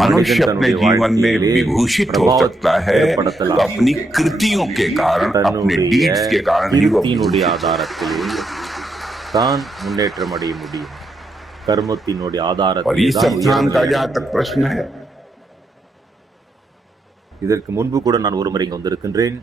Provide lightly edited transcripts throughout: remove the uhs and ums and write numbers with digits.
मनुष्य अपने जीवन में विभूषित हो सकता है तो अपनी कृतियों के कारण, अपने डीड्स के कारण ही वो ஆதாரத்தில் தான் முன்னேற்றம் அடைய முடியும். கர்மத்தினுடைய और ஆதாரத்தில் इस स्थान का जहाँ तक प्रश्न है, இதற்கு முன்பு கூட நான் ஒரு முறை இங்க வந்திருக்கின்றேன்.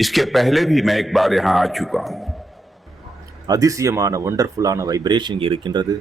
इसके पहले भी मैं एक बार यहाँ आ चुका हूँ. அதிசயமான ஒண்டர்ஃபுல்லான வைப்ரேஷன் இங்கே இருக்கின்றது.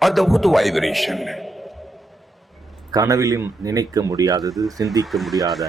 अद्भुत वाइब्रेशन है. கனவிலும் நினைக்க முடியாதது, சிந்திக்க முடியாத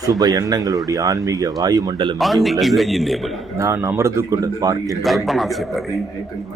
சுப எண்ணங்களுடைய ஆன்மீக வாயுமண்டலம் இங்கே உள்ளது. Unimaginable. நான் அமர்ந்து கொண்டு பார்க்கின்றேன். कल्पना से परे.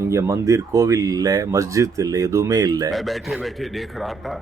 இங்க மந்திர், கோவில் இல்ல, மஸ்ஜித் இல்ல, எதுவுமே இல்ல. मैं बैठे बैठे देख रहा था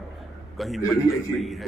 कहीं मंदिर नहीं है.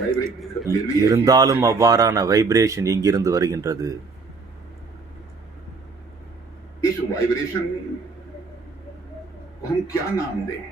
இருந்தாலும் அவ்வாறான வைப்ரேஷன் இங்கிருந்து வருகின்றது. इस वाइब्रेशन को हम क्या नाम दें?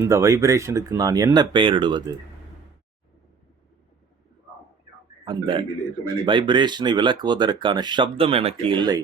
இந்த வைப்ரேஷனுக்கு நான் என்ன பெயரிடுவது? அந்த வைப்ரேஷனை விளக்குவதற்கான சப்தம் எனக்கு இல்லை.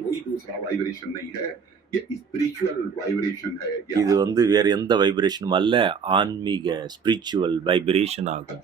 இது வேற எந்த வைப்ரேஷனும் அல்ல, ஆன்மீக ஸ்பிரிச்சுவல் வைப்ரேஷன் ஆகும்.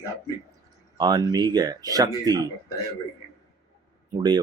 ஆன்மீக சக்தி உடைய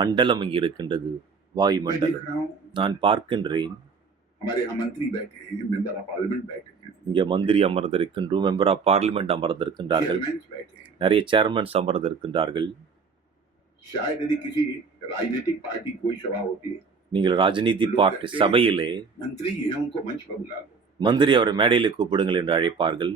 மண்டலம் இங்கு இருக்கின்றது, வாயு மண்டலம். நான் பார்க்கின்றேன், இங்க மந்திரி அமர்ந்திருக்கின்றோம், மெம்பர் ஆஃப் பார்லிமெண்ட் அமர்ந்திருக்கின்றார்கள், நிறைய சேர்மன்ஸ் அமர்ந்திருக்கின்றார்கள். நீங்கள் ராஜநீதி பார்ட்டி சபையிலே மந்திரி அவரை மேடையில கூப்பிடுங்கள் என்று அழைப்பார்கள்,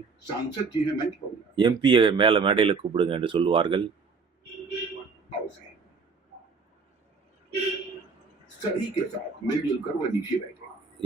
எம்பியை மேல மேடையில கூப்பிடுங்க என்று சொல்லுவார்கள்.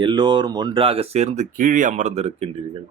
எல்லோரும் ஒன்றாக சேர்ந்து கீழே அமர்ந்திருக்கின்றீர்கள்.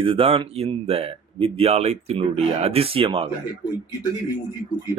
இதுதான் இந்த வித்யாலயத்தினுடைய அதிசயமாகும்.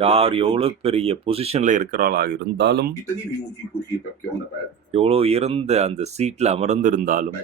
யார் எவ்வளவு பெரிய பொசிஷன்ல இருக்கிறாளாக இருந்தாலும், எவ்வளவு உயர்ந்த அந்த சீட்ல அமர்ந்திருந்தாலும்,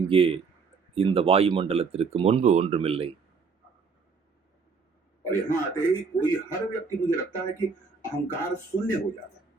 இங்கே இந்த வாயுமண்டலத்திற்கு முன்பு ஒன்றுமில்லை.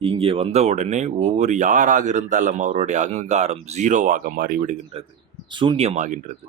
இங்கே வந்த உடனே ஒவ்வொரு யாராக இருந்தாலும் அவருடைய அகங்காரம் ஜீரோவாக மாறிவிடுகின்றது, சூன்யமாகின்றது.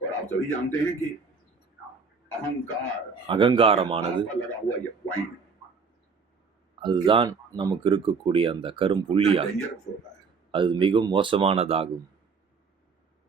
और आप सभी जानते हैं कि अहंकार அகங்காரமானது पर लगा हुआ ये पॉइंट அதுதான் நமக்கு இருக்கக்கூடிய அந்த கரும்புள்ளியாகும். डेंजरस होता है. அது மிகவும் மோசமானதாகும்.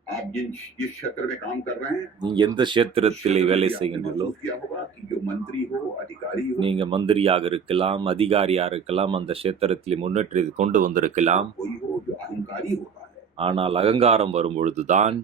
आप जिस क्षेत्र में काम कर रहे हैं, நீங்க எந்த கஷேத்திரத்திலே வேலை செய்கின்றீர்களோ, क्या होगा कि जो मंत्री हो, अधिकारी हो, நீங்க மந்திரியாக இருக்கலாம், அதிகாரியா இருக்கலாம், அந்த கஷேத்திரத்திலே முன்னேற்றத்தை கொண்டு வந்திருக்கலாம். कोई हो जो अहंकारी होता है, ஆனால் அகங்காரம் வரும் பொழுதுதான்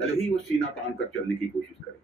भले ही वो सीना तान कर चलने की कोशिश करे,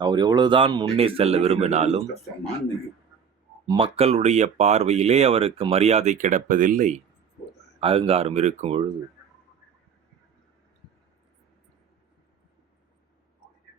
அவர் எவ்வளவுதான் முன்னே செல்ல விரும்பினாலும் उसका सम्मान नहीं மக்களுடைய பார்வையிலே அவருக்கு மரியாதை கிடைப்பதில்லை. होता है. அகங்காரம் இருக்கும் பொழுது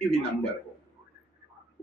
ये भी नंबर हो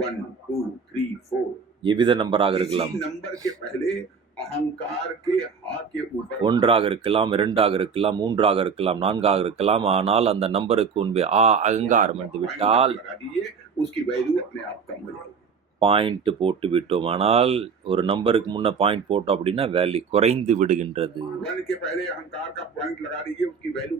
1 2 3 4, எவ்வித நம்பராக இருக்கலாம், इसी नंबर के पहले अहंकार के हाथ के ऊपर ஒன்றாக இருக்கலாம், இரண்டாக இருக்கலாம், மூன்றாக இருக்கலாம், நான்காக இருக்கலாம். ஆனால் அந்த நம்பருக்கு முன்பே அகங்காரம் என்று விட்டால் लगा दीजिए, उसकी वैल्यू अपने आप कम हो जाएगी. பாயிண்ட் போட்டு விட்டோம். ஆனால் ஒரு நம்பருக்கு முன்ன பாயிண்ட் போட்டோம் அப்படின்னா வேல்யூ குறைந்து விடுகின்றது. 1 के पहले अहंकार का पॉइंट लगा दीजिए, उसकी वैल्यू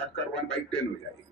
घटकर 1/10 हो जाएगी.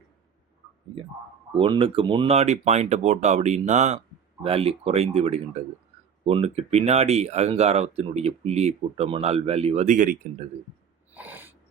ஒன்றுக்கு முன்னாடி பாயிண்ட்டை போட்டோம் அப்படின்னா வேல்யூ குறைந்து விடுகின்றது. ஒன்றுக்கு பின்னாடி அகங்காரத்தினுடைய புள்ளியை போட்டோம்னால் வேல்யூ அதிகரிக்கின்றது,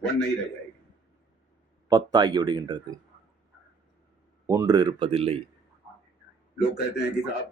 1 नहीं रह जाएगी. 10 ஆகி விடுகின்றது, 1 இருப்பதில்லை. लोग कहते हैं कि साहब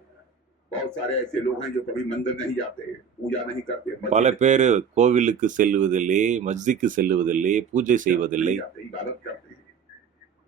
बहुत सारे ऐसे लोग हैं जो कभी मंदिर नहीं जाते, पूजा नहीं करते, பல பேர் கோவிலுக்கு செல்லுவதில்லை, மஸ்ஜிக்கு செல்லுவதில்லை, பூஜை செய்வதில்லை. इबादत करते हैं,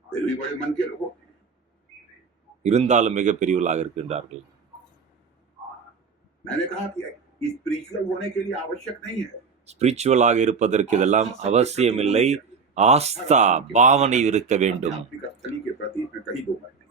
फिर भी बड़े मन के लोग होते हैं. இருந்தாலும் மிக பெரியவர்களாக இருக்கின்றார்கள். मैंने कहा कि स्पिरिचुअल होने के लिए आवश्यक नहीं है. ஸ்பிரிச்சுவலாக இருப்பதற்கு இதெல்லாம் அவசியமில்லை. ஆஸ்தா பாவனை இருக்க வேண்டும். आध्यात्मिक स्थली के प्रति इसमें कहीं दो बात नहीं.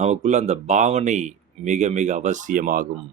நமக்குள்ள அந்த பாவனை மிக மிக அவசியமாகும்.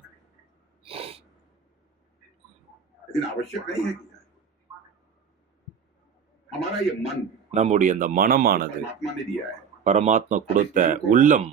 लेकिन आवश्यक नहीं है. हमारा ये मन நம்முடைய அந்த மனமானது परमात्मा ने दिया है. பரமாத்மா கொடுத்த உள்ளம்.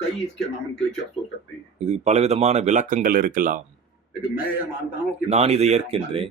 कई इसके नामनक्लेचर्स हो सकते हैं, இது பலவிதமான விளக்கங்கள் இருக்கலாம். लेकिन मैं यह मानता हूं कि நான் இதை ஏற்கின்றேன்.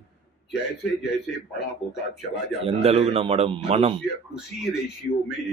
जैसे जैसे बड़ा होता चला जाता எந்த அளவுக்கு நம்மட மனம் मनुष्य उसी रेशियो में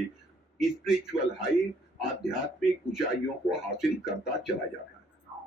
स्पिरिचुअल हाई आध्यात्मिक ऊंचाइयों को हासिल करता चला जाता है.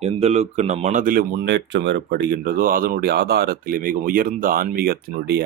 எந்த அளவுக்கு நம் மனதிலே முன்னேற்றம் ஏற்படுகின்றதோ அதனுடைய ஆதாரத்திலே மிக உயர்ந்த ஆன்மீகத்தினுடைய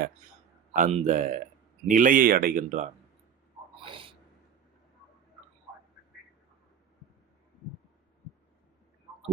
அந்த நிலையை அடைகின்றான்.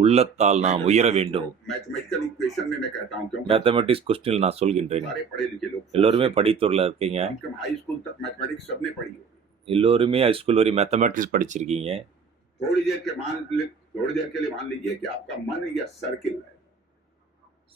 உள்ளத்தால் நாம் உயர வேண்டும். मैथमेटिकल इक्वेशन में मैं कहता हूं क्योंकि மேத்தமெட்டிக்ஸ் கொஸ்டினில் நான் சொல்கின்றேன், सारे पढ़े लिखे लोग எல்லோருமே படித்துள்ள இருக்கீங்க, इनकम हाई स्कूल तक मैथमेटिक्स सबने पढ़ी हो. எல்லோருமே ஹைஸ்கூல் வரை மேத்தமெட்டிக்ஸ் படிச்சிருக்கீங்க. थोड़ी देर के लिए मान लीजिए कि आपका मन या सर्किल है.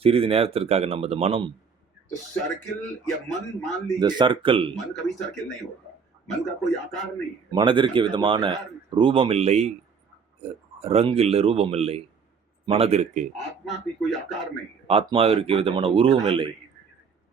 சிறிது நேரத்திற்காக நமது மனம் तो सर्किल या मन मान இந்த लीजिए, சர்க்கிள், मन कभी सर्किल नहीं होगा. मन का कोई आकार नहीं है. மனதிற்கு मन का விதமான कोई आकार नहीं. ரூபம் இல்லை, ரங்கு இல்லை, ரூபம் இல்லை. மனதிற்கு आत्मा की कोई आकार नहीं है. ஆத்மாவிற்கு விதமான உருவம் இல்லை.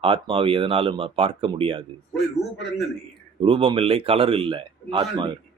ஆத்மாவை எதனாலும் பார்க்க முடியாது. कोई रूप रंग नहीं है. ரூபம் இல்லை, கலர் இல்லை. मान ஆத்மா लीजिए.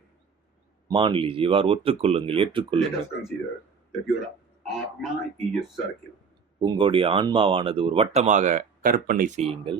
மான்லீஜி இவ்வாறு ஒற்றுக்கொள்ளுங்கள், Let ஏற்றுக்கொள்ளுங்கள். us consider that your atma is a circle. உங்களுடைய ஆன்மாவானது ஒரு வட்டமாக கற்பனை செய்யுங்கள்.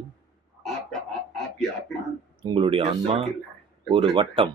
आपकी आत्मा உங்களுடைய एक ஆன்மா circle है. ஒரு வட்டம்,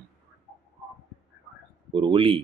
ஒரு ஒளி.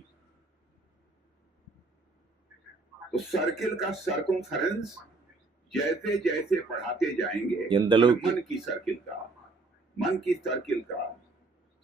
तो सर्किल का सर्कमफरेंस जैसे जैसे बढ़ाते जाएंगे, எந்த அளவுக்கு मन की सर्किल का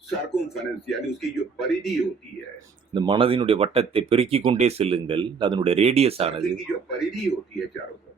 सर्कमफरेंस यानी उसकी जो परिधि होती है, இந்த மனதினுடைய வட்டத்தை பெருக்கிக் கொண்டே செல்லுங்கள். அதனுடைய ரேடியஸ் ஆனது सर्किल की जो परिधि होती है चारों तरफ,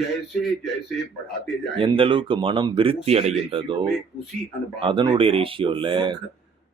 जैसे जैसे बढ़ाते எந்த जाएंगे அளவுக்கு மனம் விருத்தி அடைகின்றதோ उसी अनुपात அதனுடைய में ரேஷியோல सुख,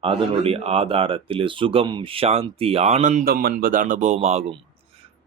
அதனுடைய आनंद, ஆதாரத்தில் சுகம், சாந்தி, ஆனந்தம் என்பது அனுபவமாகும்.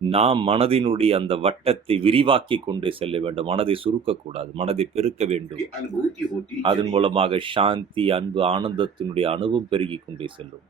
நாம் மனதினுடைய அந்த வட்டத்தை விரிவாக்கி கொண்டே செல்ல வேண்டும். மனதை சுருக்கக்கூடாது, மனதை பெருக்க வேண்டும். की अनुभूति होती है. அதன் மூலமாக சாந்தி, அன்பு, ஆனந்தத்தினுடைய அனுபவம் பெருகி கொண்டே செல்லும்.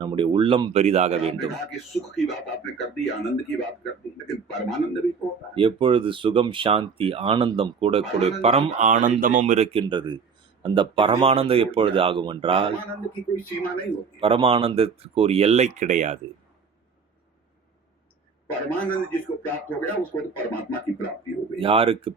நம்முடைய உள்ளம் பெரிதாக आपने வேண்டும். कहा कि सुख की बात आपने कर दी, आनंद की बात कर दी, लेकिन परमानंद भी तो होता है. எப்பொழுது சுகம், சாந்தி, ஆனந்தம் கூட கூட பரம் ஆனந்தமும் இருக்கின்றது. அந்த பரமானந்தம் எப்பொழுது ஆகும் என்றால், परमानंद की कोई सीमा नहीं होती। பரமானந்தத்திற்கு ஒரு எல்லை கிடையாது. परमानंद जिसको प्राप्त हो गया उसको तो परमात्मा की प्राप्ति हो गई। யாருக்கு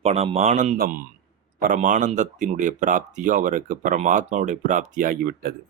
பரமானந்தத்தினுடைய பிராப்தியோ அவருக்கு பரமாத்மாவுடைய பிராப்தி ஆகிவிட்டது.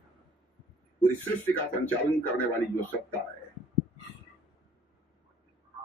पूरी सृष्टि का संचालन करने वाली जो सत्ता है,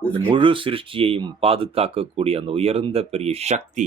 இந்த முழு சிருஷ்டியையும் பாதுகாக்கக்கூடிய அந்த உயர்ந்த பெரிய சக்தி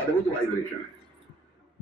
अद्भुत वाइब्रेशन है।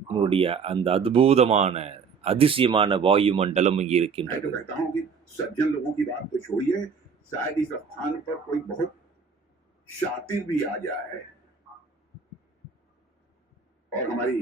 உன்னுடைய அந்த அற்புதமான அதிசயமான வாயு மண்டலம் இங்கே मैं तो இருக்கின்றது. कहता हूँ कि सज्जन लोगों की बात तो छोड़िए, शायद इस स्थान पर कोई बहुत शातिर भी आ जाए और हमारी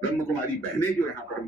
ब्रह्म कुमारी बहनें जो यहाँ पर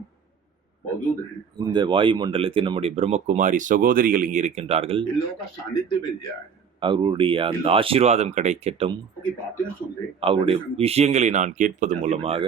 मौजूद हैं, இந்த வாயு மண்டலத்தில் நம்முடைய பிரம்மகுமாரி சகோதரிகள் இங்கே இருக்கின்றார்கள். इन लोगों का सानिध्य मिल जाए, அவருடைய அந்த ஆசீர்வாதம் கிடைக்கட்டும். उनकी बातें सुन ले, அவருடைய விஷயங்களை நான் கேட்பது மூலமாக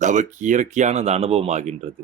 நமக்கு இயற்கையான அந்த அனுபவம் ஆகின்றது.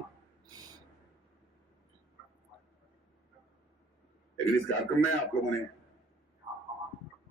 लेकिन इस कार्यक्रम में आप लोगों ने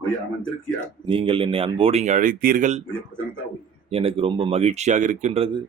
मुझे आमंत्रित किया, நீங்கள் என்னை அன்போடு இங்கே அழைத்தீர்கள். मुझे प्रसन्नता हुई எனக்கு ரொம்ப மகிழ்ச்சியாக இருக்கின்றது.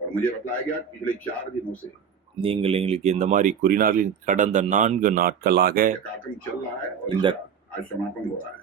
और मुझे बताया गया पिछले 4 दिनों से நீங்கள் எங்களுக்கு இந்த மாதிரி குறிநாளில் கடந்த 4 நாட்களாக ये कार्यक्रम चल रहा है और இந்த इसका आज समापन हो रहा है।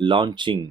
லான்ச்சிங்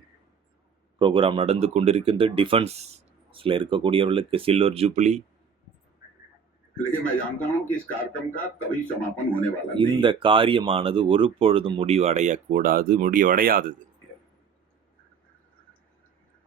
ப்ரோக்ராம் நடந்து கொண்டிருக்கின்ற டிஃபென்ஸ்ல இருக்கக்கூடியவர்களுக்கு சில்வர் ஜூப்ளி. लेकिन मैं जानता हूँ कि इस कार्यक्रम का कभी समापन होने वाला இந்த नहीं। காரியமானது ஒரு பொழுதும் முடிவடையாதது.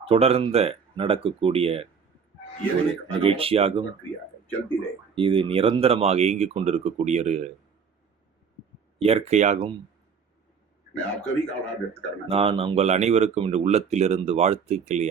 தொடர்ந்து நடக்கக்கூடிய ये ஒரு एक நிகழ்ச்சியாகும். प्रक्रिया है, चलती रहेगी। இது நிரந்தரமாக இயங்கிக் கொண்டிருக்கக்கூடிய ஒரு இயற்கையாகும். मैं आप सभी का आभार व्यक्त करना चाहता நான் உங்கள் அனைவருக்கும் இந்த உள்ளத்திலிருந்து வாழ்த்துக்களை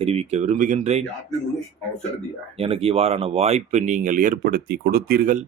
தெரிவிக்க விரும்புகின்றேன். हूं कि आपने मुझे अवसर दिया है எனக்கு இவ்வாறான வாய்ப்பை நீங்கள் ஏற்படுத்தி கொடுத்தீர்கள்.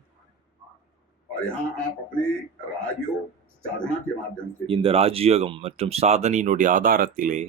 और यहाँ आप अपने राजयोग साधना के माध्यम से இந்த ராஜயோகம் மற்றும் சாதனையினுடைய ஆதாரத்திலே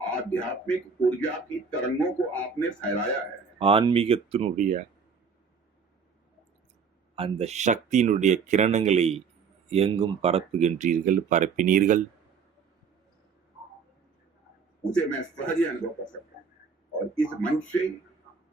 आध्यात्मिक ऊर्जा की तरंगों को आपने फैलाया है। ஆன்மீகத்தினுடைய அந்த சக்தியினுடைய கிரணங்களை எங்கும் பரப்பினீர்கள். उसे मैं सहज ही अनुभव कर सकता हूँ और इस मंच से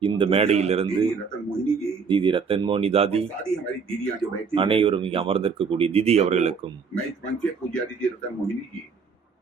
இந்த மேடையிலிருந்து दीदी रतन मोहिनी जी தீதி ரத்தன்மோனி தாதி, और सारी हमारी दीदियां जो बैठी हैं, அனைவரும் இங்கே அமர்ந்திருக்கக்கூடிய திதி அவர்களுக்கும், मैं इस मंच से पूज्या दीदी रतन मोहिनी जी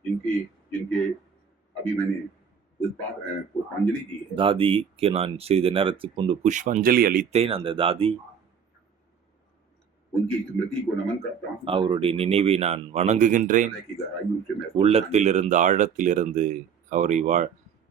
जिनके अभी मैंने पुष्पांजलि दी है, தாதிக்கு நான் சிறிது நேரத்துக்கு முன்பு புஷ்பாஞ்சலி அளித்தேன். அந்த தாதி उनकी स्मृति को नमन करता हूँ। அவருடைய நினைவை நான் வணங்குகின்றேன். हृदय की गहराइयों से मैं உள்ளத்திலிருந்து ஆழத்திலிருந்து அவரை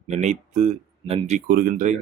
நினைத்து நன்றி கூறுகின்றேன்.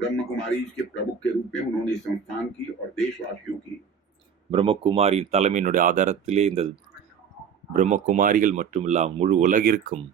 ब्रह्म कुमारी के प्रमुख के रूप में उन्होंने इस संस्थान की और देशवासियों की பிரம்மகுமாரி தலைமையினுடைய ஆதாரத்திலே இந்த பிரம்மகுமாரிகள் மட்டுமில்லாமல் முழு உலகிற்கும்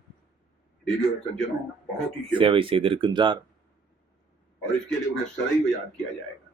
देवी और सज्जनों बहुत ही सेवा சேவை செய்திருக்கின்றார். और इसके लिए उन्हें सदैव याद किया जाएगा।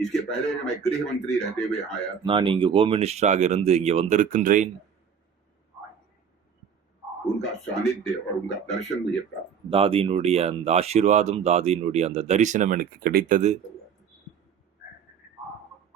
इसके पहले मैं गृह मंत्री रहते हुए आया, நான் இங்கு ஹோம் மினிஸ்டராக இருந்து இங்கே வந்திருக்கின்றேன். उनका सानिध्य और उनका दर्शन मुझे प्राप्त தாதியினுடைய அந்த ஆசீர்வாதம், தாதியினுடைய அந்த தரிசனம் எனக்கு கிடைத்தது.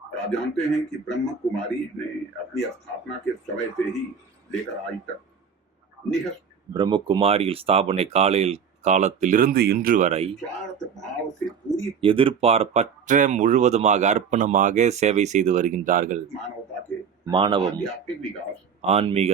और आप जानते हैं कि ब्रह्म कुमारी ने अपनी स्थापना के समय से ही लेकर आज तक निःस्वार्थ பிரம்மகுமாரியில் ஸ்தாபனை காலத்திலிருந்து இன்று வரை भाव से पूरी எதிர்பார்ப்பற்ற முழுவதுமாக அர்ப்பணமாக சேவை செய்து வருகின்றார்கள். मानवता के மானவம், आध्यात्मिक विकास ஆன்மீக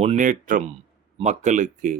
முன்னேற்றம், மக்களுக்கு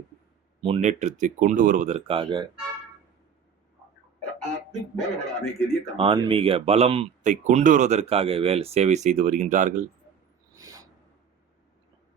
முன்னேற்றத்தை கொண்டு வருவதற்காக, और आत्मिक बल बढ़ाने के लिए काम किया। ஆன்மீக பலத்தை கொண்டு வருவதற்காக சேவை செய்து வருகின்றார்கள்.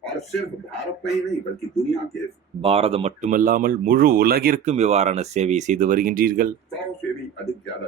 और सिर्फ भारत में ही नहीं बल्कि दुनिया के பாரதம் மட்டுமல்லாமல் முழு உலகிற்கும் இவ்வாறான சேவையை செய்து வருகின்றீர்கள். 100 से भी अधिक ज्यादा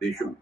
देशों में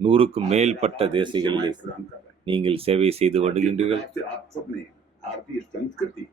100க்கும் மேற்பட்ட தேசங்களிலே प्रदान कर रहे हैं। நீங்கள் சேவை செய்து வருகின்றீர்கள். आप सबने भारतीय संस्कृति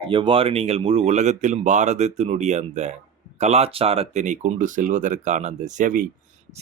எவ்வாறு நீங்கள் முழு உலகத்திலும் பாரதத்தினுடைய அந்த கலாச்சாரத்தினை கொண்டு செல்வதற்கான அந்த சேவை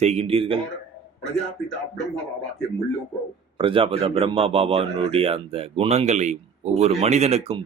செய்கின்றீர்கள். और प्रजापिता ब्रह्म बाबा के मूल्यों को பிரஜாபத பிரம்மா பாபாவினுடைய அந்த குணங்களை ஒவ்வொரு மனிதனுக்கும்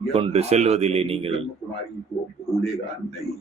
கொண்டு செல்வதிலே நீங்கள் ब्रह्म कुमारी को भूलेगा नहीं।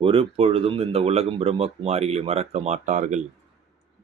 ஒரு பொழுதும் இந்த உலகம் பிரம்மகுமாரிகளை மறக்க மாட்டார்கள்.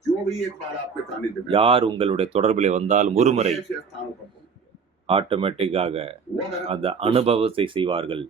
जो भी एक बार आपके सानिध्य में யார் உங்களுடைய தொடர்பிலே வந்தாலும் ஒருமுறை ऐसे स्थानों पर पहुंचे, ஆட்டோமேட்டிக்காக वह அந்த அனுபவத்தை செய்வார்கள்.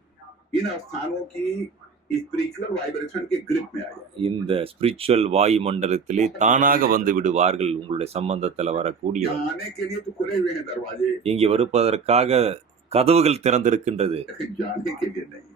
इन स्थानों की स्पिरिचुअल वाइब्रेशन के ग्रिप में आ जाए। இந்த ஸ்பிரிச்சுவல் வாயு மண்டலத்திலே தானாக வந்து விடுவார்கள். உங்களுடைய சம்பந்தத்தில் வரக்கூடியவர் आने के लिए तो खुले हुए हैं दरवाजे, இங்கே வருவதற்காக கதவுகள் திறந்திருக்கின்றது, लेकिन जाने के लिए नहीं।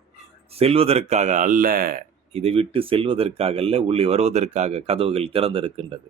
செல்வதற்காக அல்ல. இதை விட்டு செல்வதற்காக அல்ல, உள்ளே வருவதற்காக கதவுகள் திறந்திருக்கின்றது.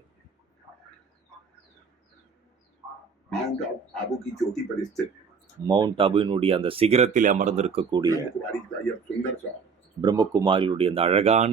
माउंट आबू की चोटी पर स्थित மவுண்ட் அபுவினுடைய அந்த சிகரத்தில் அமர்ந்திருக்கக்கூடிய कुमारी का यह सुंदर सा பிரம்மகுமாரியுடைய அந்த அழகான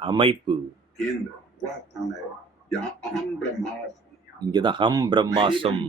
அமைப்பு, केंद्र वह स्थान है जहाँ अहम ब्रह्मास्मि, இங்கேதான் ஹம் பிரம்மாசம்,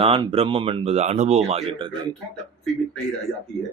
நான் பிரம்மம் என்பது அனுபவமாகின்றது. ग्रंथों तक सीमित नहीं रह जाती है,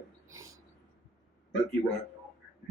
बल्कि वह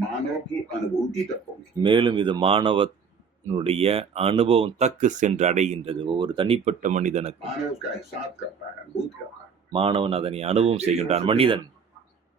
मानव की अनुभूति तक पहुंची। மேலும் இது மாணவனுடைய அனுபவம் தக்கு சென்று அடைகின்றது. ஒவ்வொரு தனிப்பட்ட மனிதனுக்கும் मानव उसका एहसास करता है, अनुभूत करता है। மாணவன் அதனை அனுபவம் செய்கின்றான். மனிதன்,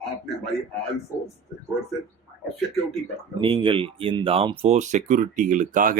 आपने हमारी आर्म फोर्सेस और सिक्योरिटी पर நீங்கள் இந்த ஆர்ம் ஃபோர்ஸ் செக்யூரிட்டிகளுக்காக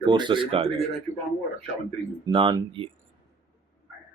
फोर्सेसக்காக रह चुका हूँ और रक्षा मंत्री हूँ। நான்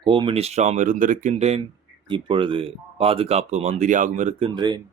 ஹோம் மினிஸ்டராகவும் இருந்திருக்கின்றேன், இப்பொழுது பாதுகாப்பு மந்திரியாகவும் இருக்கின்றேன்.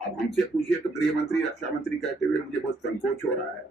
अब हमसे पूछिए तो गृह मंत्री रक्षा मंत्री कहते हुए मुझे बहुत संकोच हो रहा है।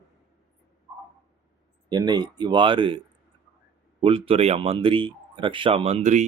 என்னை இவ்வாறு உள்துறை மந்திரி, ரக்ஷா மந்திரி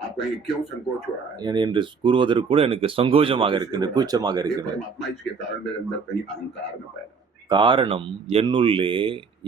आप कहेंगे क्यों संकोच हो रहा है? என்று கூறுவதற்கு கூட எனக்கு சங்கோஜமாக இருக்கின்றது, கூச்சமாக हे இருக்கின்றது. परमात्मा, इसके कारण मेरे अंदर कहीं अहंकार न पैदा। காரணம், என்னுள்ளே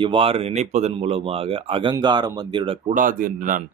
இவ்வாறு நினைப்பதன் மூலமாக அகங்காரம் வந்துவிடக் கூடாது என்று நான்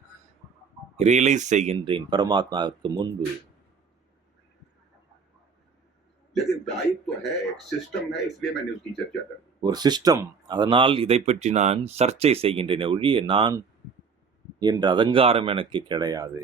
ரியலைஸ் செய்கின்றேன் பரமாத்மாவுக்கு முன்பு. लेकिन दायित्व तो है, एक सिस्टम है, इसलिए मैंने उसकी चर्चा कर। ஒரு சிஸ்டம், அதனால் இதை பற்றி நான் சர்ச்சை செய்கின்றேன் ஒழிய நான் என்ற அகங்காரம் எனக்கு கிடையாது.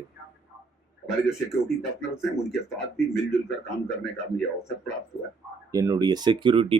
हमारे जो सिक्योरिटी पार्टनर्स हैं उनके साथ भी मिलजुल कर काम करने का मुझे अवसर प्राप्त हुआ है। என்னுடைய செக்யூரிட்டி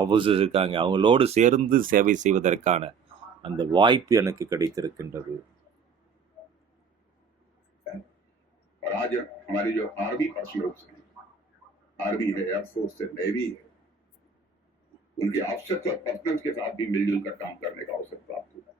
ஆஃபீஸர்ஸ் இருக்காங்க, அவங்களோடு சேர்ந்து சேவை செய்வதற்கான அந்த வாய்ப்பு எனக்கு கிடைத்திருக்கின்றது. और आज हमारे जो आर्मी पर्सनल्स हैं, आर्मी है, एयरफोर्स है, नेवी है, उनके ऑफिसर्स और पर्सनल्स के साथ भी मिलजुल कर काम करने का अवसर प्राप्त हुआ है।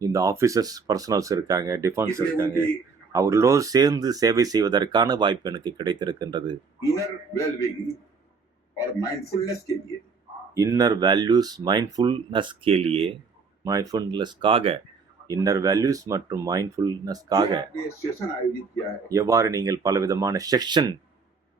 இந்த ஆஃபீஸர்ஸ் பர்சனல்ஸ் இருக்காங்க, டிஃபென்ஸ் इसलिए இருக்காங்க, उनकी அவர்களோடு சேர்ந்து சேவை செய்வதற்கான வாய்ப்பு எனக்கு கிடைத்திருக்கின்றது. इनर वेलबींग और माइंडफुलनेस के लिए இன்னர் வேல்யூஸ் மைண்ட்ஃபுல்னஸ் கேலியே, மைண்ட்ஃபுல்னஸ்க்காக, இன்னர் வேல்யூஸ் மற்றும் மைண்ட்ஃபுல்னஸ்க்காக ये सेशन आयोजित किया है, எவ்வாறு நீங்கள் பலவிதமான செக்ஷன்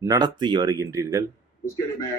நடத்தி வருகின்றீர்கள், उसके लिए मैं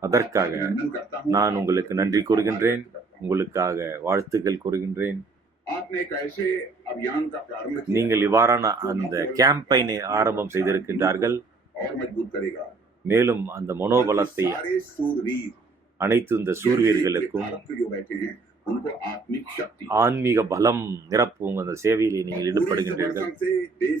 அதற்காக अभिनंदन करता हूं। நான் உங்களுக்கு நன்றி கூறுகின்றேன், உங்களுக்காக வாழ்த்துக்கள் கூறுகின்றேன். आपने एक ऐसे अभियान का प्रारंभ किया நீங்கள் இவ்வாறான அந்த கேம்பெயினை ஆரம்பம் செய்திருக்கின்றார்கள். और मजबूत करेगा। மேலும் அந்த மனோபலத்தை सारे सूरवीर அனைத்து இந்த சூரியர்களுக்கும் जो बैठे हैं उनको आत्मिक शक्ति, ஆன்மீக பலம் நிரப்பும் அந்த சேவையிலே நீங்கள் ஈடுபடுகின்றீர்கள். समर्पण से देश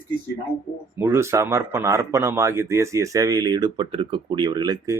की सीमाओं को முழு அர்ப்பணமாகி தேசிய சேவையில் ஈடுபட்டிருக்கக்கூடியவர்களுக்கு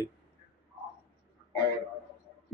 और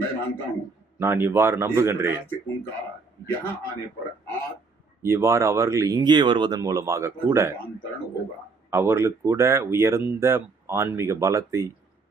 मैं मानता हूँ நான் இவ்வாறு நம்புகின்றேன். से उनका यहाँ आने पर இவ்வாறு அவர்கள் இங்கே வருவதன் மூலமாக கூட रूपांतरण होगा। அவர்களுக்கு கூட உயர்ந்த ஆன்மீக பலத்தை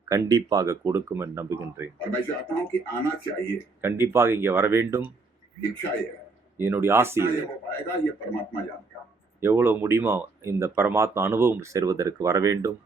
கண்டிப்பாக கொடுக்கும் என்று நம்புகின்றேன். और मैं चाहता हूँ कि आना चाहिए। கண்டிப்பாக இங்கே வர வேண்டும். इच्छा ये है, என்னுடைய ஆசை कितना இது. ये हो पाएगा ये परमात्मा जानता है। எவ்வளவு முடியுமோ இந்த பரமாத்மா அனுபவம் செய்வதற்கு வர வேண்டும்.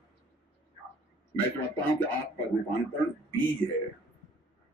मैं समझता हूँ कि आपका रूपांतरण बीज है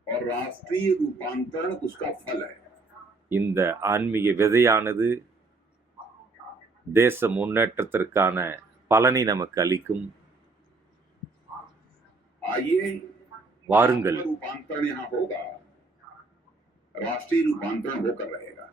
और राष्ट्रीय रूपांतरण उसका फल है। இந்த ஆன்மீக விதையானது தேச முன்னேற்றத்திற்கான பலனை நமக்கு அளிக்கும். आइए, வாருங்கள், रूपांतरण यहाँ होगा, राष्ट्रीय रूपांतरण होकर रहेगा।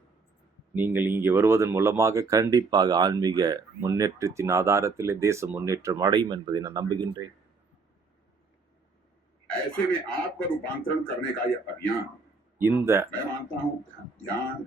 நீங்கள் இங்கே வருவதன் மூலமாக கண்டிப்பாக ஆன்மீக முன்னேற்றத்தின் ஆதாரத்திலே தேச முன்னேற்றம் அடையும் என்பதை நான் நம்புகின்றேன். ऐसे में आपका रूपांतरण करने का यह अभियान, இந்த मैं मानता हूँ ध्यान,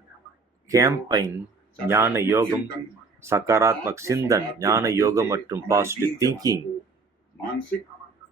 கேம்பெயின் ஞான யோகம், சகாராத்மக் சிந்தன், ஞான யோகம் மற்றும் பாசிட்டிவ் திங்கிங் मानसिक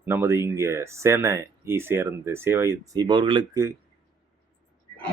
நமது இங்கே சேனையை சேர்ந்த சேவை செய்பவர்களுக்கு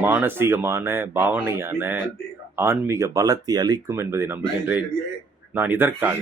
மானசீகமான பாவனையான ஆன்மீக பலத்தை அளிக்கும் என்பதை நம்புகின்றேன். நான் இதற்காக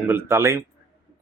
உங்கள் தலை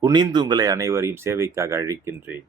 குனிந்து உங்களை அனைவரையும் சேவைக்காக அழைக்கின்றேன்.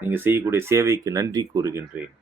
நீங்க செய்யக்கூடிய சேவைக்கு நன்றி கூறுகின்றேன்.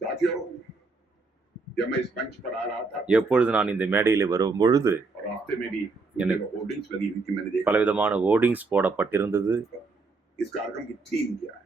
साथियों, जब मैं इस मंच पर आ रहा था எப்பொழுது நான் இந்த மேடையிலே வரும் பொழுது और रास्ते में भी எனக்கு होर्डिंग्स लगी हुई थी, मैंने देखा பலவிதமான ஓர்டிங்ஸ் போடப்பட்டிருந்தது. इस कार्यक्रम की थीम क्या है,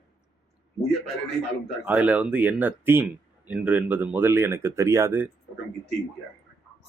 मुझे पहले नहीं मालूम था அதுல என்ன தீம் என்று என்பது முதல்ல எனக்கு தெரியாது. कार्यक्रम की थीम क्या है,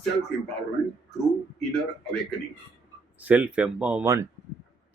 self empowerment through inner awakening, self empowerment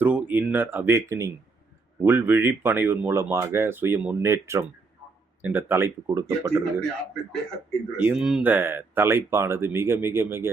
through inner awakening, உள் விழிப்படைவின் மூலமாக சுய முன்னேற்றம் என்ற தலைப்பு ये थीम கொடுக்கப்பட்டிருந்தது. अपने आप में बेहद इंटरेस्ट, இந்த தலைப்பானது மிக மிக மிக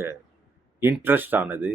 இன்ட்ரெஸ்ட் ஆனது.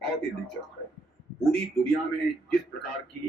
बहुत ही दिलचस्प है। पूरी दुनिया में जिस प्रकार की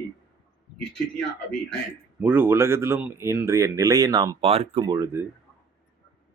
स्थितियां अभी हैं, முழு உலகத்திலும் இன்றைய நிலையை நாம் பார்க்கும் பொழுது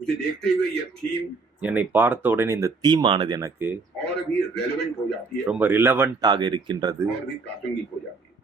उसे देखते हुए ये थीम என்னை பார்த்த உடனே இந்த தீம் ஆனது எனக்கு और भी रेलेवेंट हो जाती है ரொம்ப ரிலவெண்டாக இருக்கின்றது, और भी प्रासंगिक हो जाती है।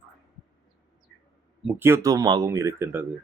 முக்கியத்துவமாகவும் இருக்கின்றது.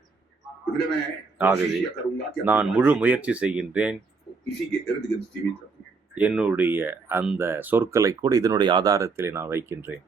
इसलिए मैं ஆகவே कोशिश ये करूंगा कि நான் अपनी முழு बातचीत मुயற்சி செய்கின்றேன் को इसी के इर्द गिर्द सीमित रखूं। என்னுடைய அந்த சொற்களை கூட இதனுடைய ஆதாரத்திலே நான் வைக்கின்றேன்.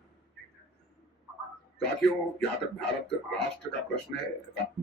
साथियों, जहाँ तक भारत राष्ट्र का प्रश्न है,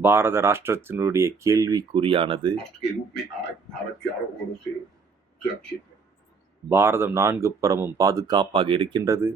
பாரத ராஷ்டிரத்தினுடைய கேள்விக்குறியானது, राष्ट्र के रूप में आज भारत चारों ओर से सुरक्षित है பாரதம் நான்கு புறமும் பாதுகாப்பாக இருக்கின்றது.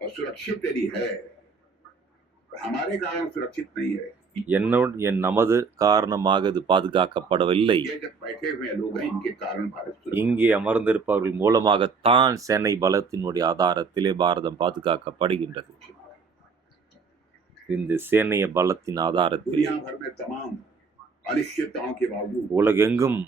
और सुरक्षित यदि है तो हमारे कारण सुरक्षित नहीं है। நமது காரணமாக இது பாதுகாக்கப்படவில்லை. ये जब बैठे हुए लोग हैं, इनके कारण भारत सुरक्षित இங்கே அமர்ந்திருப்பவர்கள் மூலமாகத்தான் சேனை பலத்தினுடைய ஆதாரத்திலே பாரதம் பாதுகாக்கப்படுகின்றது. இந்த சேனைய பலத்தின் ஆதாரத்திலே दुनिया भर में तमाम अनिश्चितताओं के बावजूद உலகெங்கும்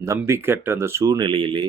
நம்பிக்கையற்ற அந்த சூழ்நிலையிலே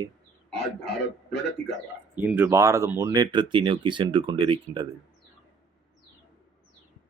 आज भारत प्रगति कर रहा है। இன்று பாரதம் முன்னேற்றத்தை நோக்கி சென்று கொண்டிருக்கின்றது.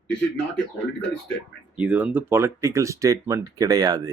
This is not a political statement, இது பொலிட்டிக்கல் ஸ்டேட்மெண்ட் கிடையாது.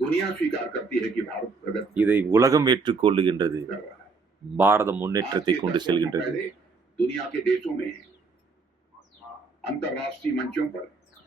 दुनिया स्वीकार करती है कि भारत प्रगति இதை உலகம் ஏற்றுக்கொள்ளுகின்றது. कर रहा है। பாரதம் आज முன்னேற்றத்தை के கொண்டு दशकों செல்கின்றது. पहले दुनिया के देशों में अंतर्राष्ट्रीय मंचों पर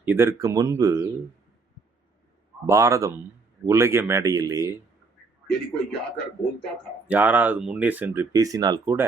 இதற்கு முன்பு பாரதம் உலக மேடையிலே यदि कोई जाकर बोलता था யாராவது முன்னே சென்று பேசினால் கூட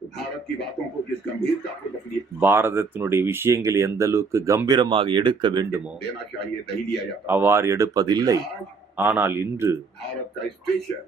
तो भारत की बातों को जिस गंभीरता को तकलीफ பாரதத்தினுடைய விஷயங்கள் எந்த அளவுக்கு கம்பீரமாக எடுக்க வேண்டுமோ देना चाहिए नहीं दिया जाता। அவ்வாறு எடுப்பதில்லை. आज ஆனால் இன்று भारत का स्टेशन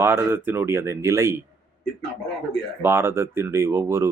பாரதத்தினுடைய அந்த நிலை, इतना बड़ा हो गया है பாரதத்தினுடைய ஒவ்வொரு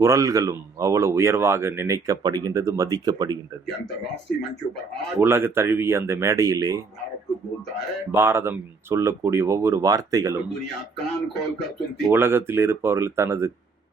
குரல்களும் அவ்வளவு உயர்வாக நினைக்கப்படுகின்றது, மதிக்கப்படுகின்றது. कि अंतर्राष्ट्रीय मंचों पर आज உலக தழுவிய அந்த மேடையிலே भारत कुछ बोलता है பாரதம் சொல்லக்கூடிய ஒவ்வொரு तो வார்த்தைகளும் दुनिया कान खोल कर सुनती है। உலகத்தில் இருப்பவர்கள் தனது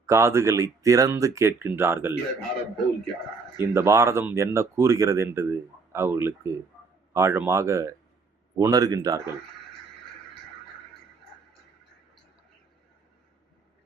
காதுகளை திறந்து கேட்கின்றார்கள். ये भारत बोल क्या रहा है। இந்த பாரதம் என்ன கூறுகிறது என்றது அவர்களுக்கு ஆழமாக உணர்கின்றார்கள்.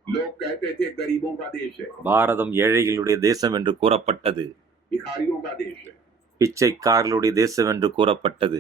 लोग कहते थे गरीबों का देश है, பாரதம் ஏழைகளுடைய தேசம் என்று கூறப்பட்டது, भिखारियों का देश है। பிச்சைக்காரர்களுடைய தேசம் என்று கூறப்பட்டது.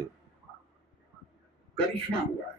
करिश्मा हुआ है।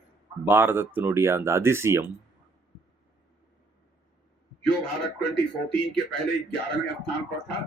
பாரதத்தினுடைய அந்த அதிசயம், जो भारत 2014 के पहले 11वें स्थान पर था,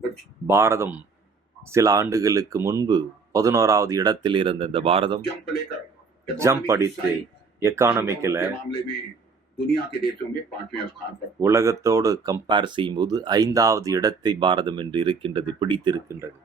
वो பாரதம் சில ஆண்டுகளுக்கு முன்பு 11வது இடத்தில் இருந்த இந்த பாரதம் जंप लेकर ஜம்ப் அடித்து எக்கானமிக்கல के मामले में दुनिया के देशों में 5वें स्थान पर। உலகத்தோடு கம்பேர் செய்யும்போது 5வது இடத்தை பாரதம் என்று இருக்கின்றது, பிடித்திருக்கின்றது.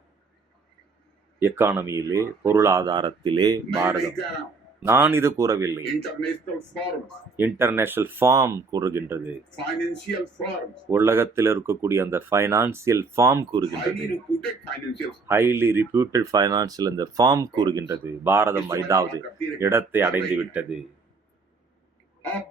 எக்கானமியிலே, பொருளாதாரத்திலே मैं नहीं பாரதம். कह रहा हूं, நான் இது கூறவில்லை, इंटरनेशनल फॉर्म, இன்டர்நேஷனல் ஃபார்ம் கூறுகின்றது. फाइनेंशियल फॉर्म, உலகத்தில் இருக்கக்கூடிய அந்த ஃபைனான்சியல் ஃபார்ம் கூறுகின்றது, highly reputed financial highly reputed financial அந்த ஃபார்ம் கூறுகின்றது. பாரதம் 5வது இடத்தை அடைந்து விட்டது. अब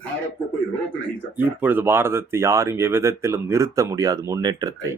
भारत को कोई रोक नहीं सकता। இப்பொழுது பாரதத்தை யாரும் எவ்விதத்திலும் நிறுத்த முடியாது முன்னேற்றத்தை.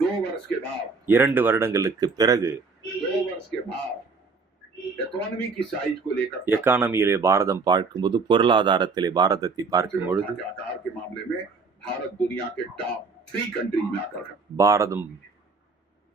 2 वर्ष के बाद 2 வருடங்களுக்கு பிறகு 2 वर्ष के बाद इकोनॉमी की साइज को लेकर எக்கானமியிலே பாரதம் பார்க்கும்போது, பொருளாதாரத்திலே பாரதத்தை பார்க்கும் பொழுது आकार के मामले में भारत दुनिया के टॉप 3 कंट्रीज में आकर है। பாரதம்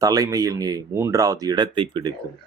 தலைமையில் 3வது இடத்தை பிடிக்கும்.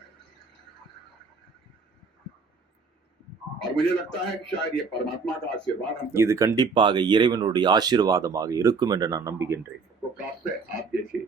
और मुझे लगता है कि शायद ये परमात्मा का आशीर्वाद हम இது கண்டிப்பாக இறைவனுடைய ஆசீர்வாதமாக இருக்கும் என்று நான் நம்புகின்றேன். सबको प्राप्त है। आप जैसे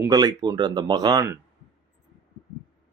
உங்களை போன்ற அந்த மகான்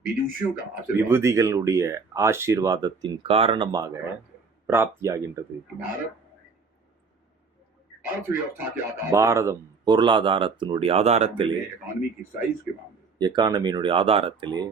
विदुषियों का आशीर्वाद விபூதிகளுடைய ஆசீர்வாதத்தின் காரணமாக பிராப்தியாகின்றது. भारत अर्थव्यवस्था के आकार பாரதம் பொருளாதாரத்தினுடைய ஆதாரத்திலே, इकोनॉमी की साइज के मामले எக்கானமியினுடைய ஆதாரத்திலே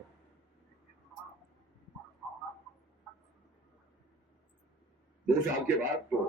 2 साल के बाद तो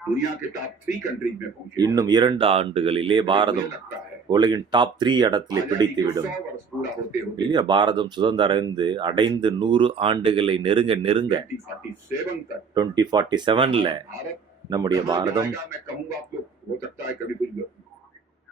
दुनिया के टॉप 3 कंट्रीज में पहुंचे। இன்னும் 2 ஆண்டுகளிலே मुझे பாரதம் लगता है உலகின் டாப் 3 இடத்திலே आजादी பிடித்து के விடும். 100 वर्ष पूरा होते होते இல்லையா? பாரதம் சுதந்திரம் அடைந்து 100 ஆண்டுகளை நெருங்க 2047 तक 2047ல भारत நம்முடைய कहाँ பாரதம் जाएगा, मैं कहूंगा आप लोग हो सकता है कभी कुछ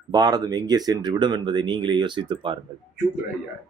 பாரதம் எங்கே சென்று விடும் என்பதை நீங்களே யோசித்து பாருங்கள். चुप रह जाए,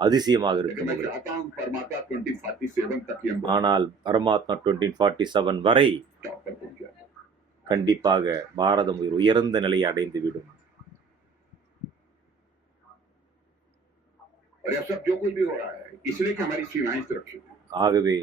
அதிசயமாக இருக்கும் लेकिन मैं உங்களுக்கு. चाहता हूं परमात्मा 2047 तक ही हम ஆனால் பரமாத்மா 2047 வரை टॉप पर पहुंच जाए। கண்டிப்பாக பாரதம் ஒரு உயர்ந்த நிலையை அடைந்து விடும். और यह सब जो कुछ भी हो रहा है इसलिए कि हमारी सीमाएं सुरक्षित हैं। ஆகவே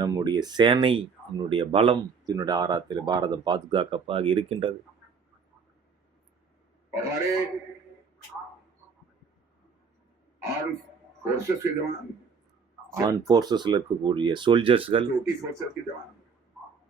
நம்முடைய சேனையினுடைய பலம் இதனுடைய ஆராத்தில் பாரதம் பாதுகாப்பாக இருக்கின்றது. और हमारे आर्म फोर्सेस के जवान, ஆர்ம் போர்சஸ்ல இருக்கக்கூடிய சோல்ஜர்ஸ்கள் सिक्योरिटी फोर्सेस के जवान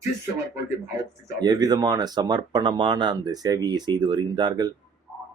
जिस समर्पण के भाव के साथ எவ்விதமான சமர்ப்பணமான அந்த சேவையை செய்து வருகின்றார்கள்.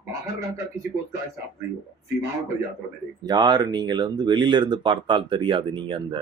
बाहर रहकर किसी को उसका एहसास नहीं होगा, सीमाओं पर यात्रा में रहेगा। யார் நீங்கள் வெளியிலிருந்து பார்த்தால் தெரியாது. நீங்க அந்த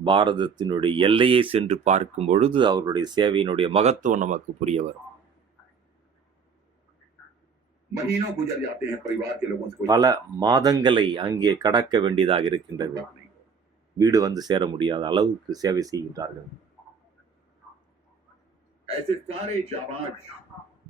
பாரதத்தினுடைய எல்லையை சென்று பார்க்கும் பொழுது அவருடைய சேவையினுடைய மகத்துவம் நமக்கு புரிய வரும். महीनों गुजर जाते हैं परिवार के लोगों से कोई பல மாதங்களை அங்கே கடக்க வேண்டியதாக இருக்கின்றது. बात नहीं। வீடு வந்து சேர முடியாத அளவுக்கு சேவை செய்கின்றார்கள். ऐसे सारे जाबाज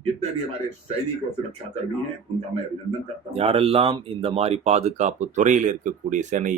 जितने भी हमारे सैनिक और सुरक्षा कर्मी हैं उनका मैं अभिनंदन करता हूँ। யாரெல்லாம் இந்த மாதிரி பாதுகாப்பு துறையில் இருக்கக்கூடிய சேனை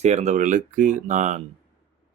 சேர்ந்தவர்களுக்கு நான்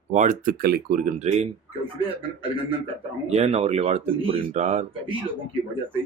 வாழ்த்துக்களை கூறுகின்றேன். क्यों इसलिए अभिनंदन करता हूँ, ஏன் அவர்களை வாழ்த்து கூறுகின்றார்? सभी लोगों की वजह से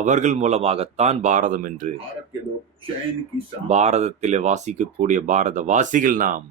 அவர்கள் மூலமாகத்தான் பாரதம் என்று भारत के लोग चैन की सांस பாரதத்திலே வாசிக்கக்கூடிய பாரத வாசிகள் நாம்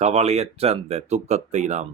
கவலையற்ற அந்த தூக்கத்தை நாம்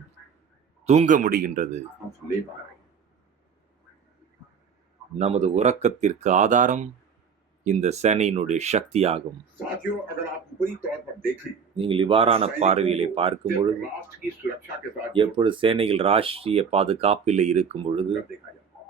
தூங்க முடிகின்றது. ले पा रहे हैं। நமது உறக்கத்திற்கு ஆதாரம் இந்த சேனையினுடைய சக்தியாகும். साथियों, अगर आप ऊपरी तौर पर देखें நீங்கள் இவ்வாறான பார்வையிலே பார்க்கும் பொழுது, राष्ट्र की सुरक्षा के साथ எப்பொழுது சேனைகள் ராஷ்டிரிய பாதுகாப்பில் இருக்கும் பொழுது देखा जाता है,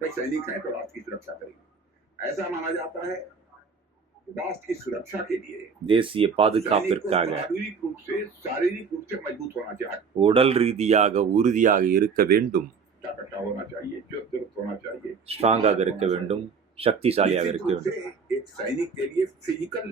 भाई सैनिक है तो राष्ट्र की सुरक्षा करेंगे। ऐसा माना जाता है कि राष्ट्र की सुरक्षा के लिए தேசிய सैनिक को பாதுகாப்பிற்காக शारीरिक रूप से मजबूत होना चाहिए, உடல் ரீதியாக உறுதியாக இருக்க வேண்டும், कट्टा होना चाहिए, चुस्त होना चाहिए, ஸ்ட்ராங்காக இருக்க வேண்டும், சக்திசாலியாக निश्चित இருக்க रूप வேண்டும். से एक सैनिक के लिए physical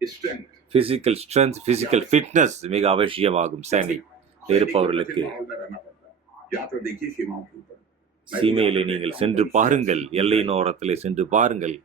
strength, physical strength, physical fitness மிக அவசியமாகும் சேனை இருப்பவர்களுக்கு. माहौल में रहना पड़ता है। यात्रा देखिए सीमाओं के ऊपर, சீமையிலே நீங்கள் சென்று பாருங்கள், எல்லையின் ஓரத்திலே சென்று பாருங்கள்.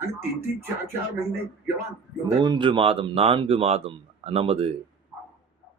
3-3, 4-4 महीने जवान 3 மாதம் 4 மாதம் நமது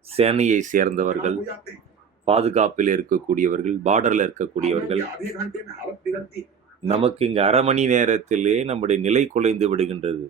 சேனையை சேர்ந்தவர்கள், हो जाते हैं। பாதுகாப்பில் இருக்கக்கூடியவர்கள், பார்டர்ல இருக்கக்கூடியவர்கள், आधे घंटे में हालत बिगड़ती है। நமக்கு இங்கு அரை மணி நேரத்திலே நம்முடைய நிலை குலைந்து விடுகின்றது.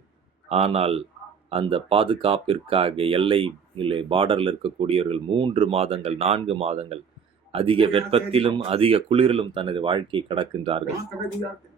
ஆனால் அந்த பாதுகாப்பிற்காக எல்லையிலே பார்டர்ல இருக்கக்கூடியவர்கள் 3 மாதங்கள் 4 மாதங்கள் அதிக வெப்பத்திலும் அதிக குளிரிலும் தனது வாழ்க்கையை கடக்கின்றார்கள். वहाँ समय गुजारते हैं।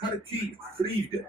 हर चीज फ्रीज है।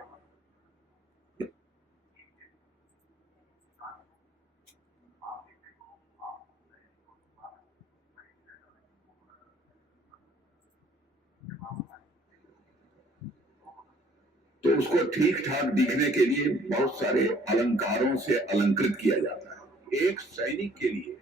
तो उसको ठीक ठाक दिखने के लिए बहुत सारे अलंकारों से अलंकृत किया जाता है। एक सैनिक के लिए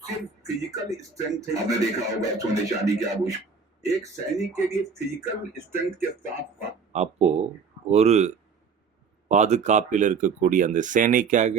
सिर्फ फिजिकल स्ट्रेंथ, आपने देखा होगा सोने चांदी के आभूषण, एक सैनिक के लिए फिजिकल स्ट्रेंथ के साथ साथ அப்போ ஒரு பாதுகாப்பில் இருக்கக்கூடிய அந்த சேனைக்காக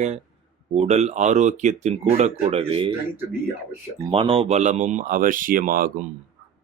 உடல் ஆரோக்கியத்தின் கூடவே स्ट्रेंथ भी आवश्यक है। மனோபலமும் அவசியமாகும்.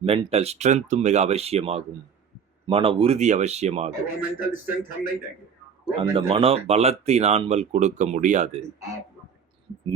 மென்டல் ஸ்ட்ரென்த்தும் மிக அவசியமாகும். மன உறுதி அவசியமாகும். और वो मेंटल स्ट्रेंथ हम नहीं देंगे, वो அந்த mental மனோ strength பலத்தை நாங்கள் கொடுக்க முடியாது. आप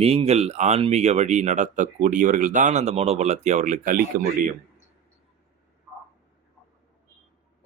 நீங்கள் ஆன்மீக வழி நடத்தக்கூடியவர்கள் தான் அந்த மனோபலத்தை அவர்களுக்கு அளிக்க முடியும்.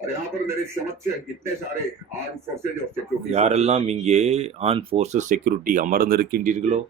और यहाँ पर मेरे समझ से कितने सारे आर्म फोर्सेज और सिक्योरिटी யாரெல்லாம் இங்கே ஆர்ம் ஃபோர்ஸஸ் செக்யூரிட்டி அமர்ந்திருக்கின்றீர்களோ,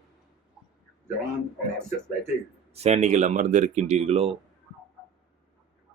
जवान और अफसर बैठे சேனைகள் அமர்ந்திருக்கின்றீர்களோ,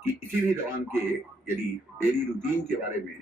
कि किसी भी जवान के यदि डेली रूटीन के बारे में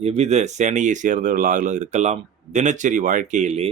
எவ்வித சேனையை சேர்ந்தவர்களாக இருக்கலாம், தினச்சரி வாழ்க்கையிலே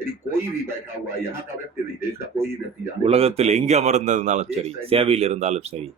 यदि कोई भी बैठा हुआ है, यहाँ का व्यक्ति नहीं, देश का कोई भी व्यक्ति जाने உலகத்தில் எங்கே அமர்ந்திருந்தாலும் சரி, சேவையில் இருந்தாலும் சரி,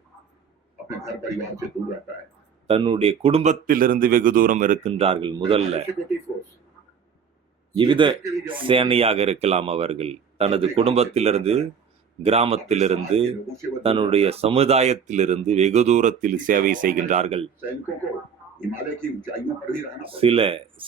अपने घर परिवार से दूर रहता है। தன்னுடைய குடும்பத்திலிருந்து வெகு தூரம் இருக்கின்றார்கள். முதல்ல सिक्योरिटी फोर्स விவித சேனையாக இருக்கலாம். அவர்கள் தனது குடும்பத்திலிருந்து, கிராமத்திலிருந்து, தன்னுடைய சமுதாயத்திலிருந்து வெகு தூரத்தில் சேவை செய்கின்றார்கள். सैनिकों को हिमालय की ऊंचाइयों पर ही रहना சில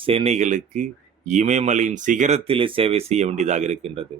சேனைகளுக்கு இமயமலையின் சிகரத்திலே சேவை செய்ய வேண்டியதாக இருக்கின்றது.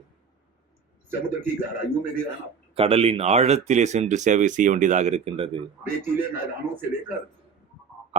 समुद्र की गहराइयों में भी रहना, கடலின் ஆழத்திலே சென்று சேவை செய்ய வேண்டியதாக இருக்கின்றது. रेतीले मैदानों से लेकर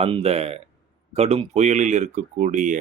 அந்த கடும் புயலில் இருக்கக்கூடிய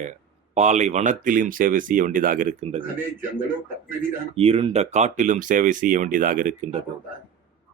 பாலை வனத்திலும் சேவை செய்ய வேண்டியதாக இருக்கின்றது. घने जंगलों तक में भी रहना இருண்ட காட்டிலும் சேவை செய்ய வேண்டியதாக இருக்கின்றது. पड़ता है।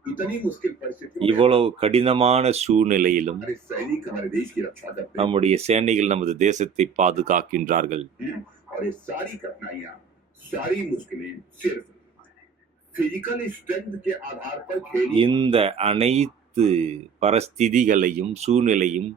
इतनी मुश्किल परिस्थितियों में இவ்வளவு கடினமான சூழ்நிலையிலும் हमारे सैनिक हमारे देश की रक्षा करते हैं நம்முடைய சேனைகள் நமது தேசத்தை பாதுகாக்கின்றார்கள். और ये सारी कठिनाइयां, सारी मुश्किलें सिर्फ फिजिकल स्ट्रेंथ के आधार पर झेली இந்த அனைத்து பரஸ்திதிகளையும் சூழ்நிலையும்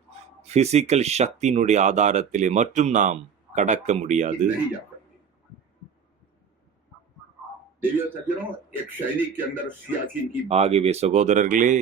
பிசிக்கல் சக்தியினுடைய ஆதாரத்திலே மட்டும் நாம் கடக்க முடியாது. नहीं जा सकती। देवियों सज्जनों, एक सैनिक के अंदर सियाचिन की ஆகவே சகோதரர்களே,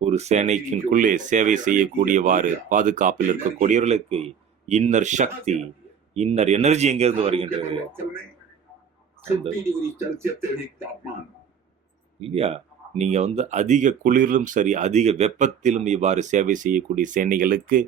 ஒரு சேனைக்குள்ளே சேவை செய்யக்கூடியவாறு பாதுகாப்பில் இருக்கக்கூடியவர்களுக்கு இன்னர் சக்தி, இன்னர் எனர்ஜி எங்கிருந்து வருகின்றது असल में 50 डिग्री सेल्सियस से अधिक तापमान இல்லையா? நீங்க அதிக குளிரிலும் சரி, அதிக வெப்பத்திலும் இவ்வாறு சேவை செய்யக்கூடிய சேனைகளுக்கு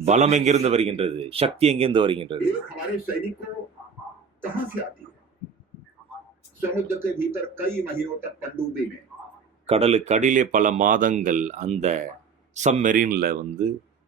பலம் எங்கிருந்து வருகின்றது? சக்தி எங்கிருந்து வருகின்றது? ये हमारे सैनिक को कहां से आती है? समुद्र के भीतर कई महीनों तक पनडुब्बी में கடலுக்கு அடியிலே பல மாதங்கள் அந்த சப்மெரீன்ல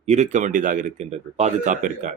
இருக்க வேண்டியதாக இருக்கின்றது பாதுகாப்பிற்காக.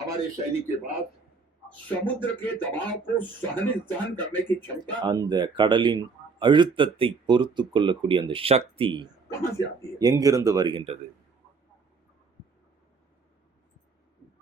हमारे सैनिक के पास समुद्र के दबाव को सहन करने की क्षमता அந்த கடலின் அழுத்தத்தை பொறுத்து கொள்ளக்கூடிய அந்த சக்தி कहां से आती है? எங்கிருந்து வருகின்றது?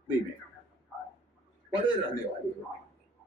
पृथ्वी में पड़े रहने वाले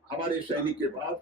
हमारे सैनिक के पास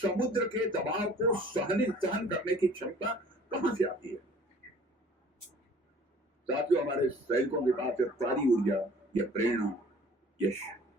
समुद्र के दबाव को सहन करने की क्षमता कहां से आती है? साथियों, हमारे सैनिकों के पास ये सारी ऊर्जा, ये प्रेरणा, ये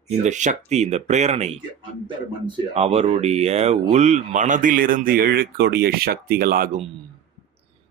இந்த சக்தி, இந்த பிரேரணை के अंतर मन से आती है। அவருடைய உள் மனதிலிருந்து எழுக்கூடிய சக்திகளாகும்.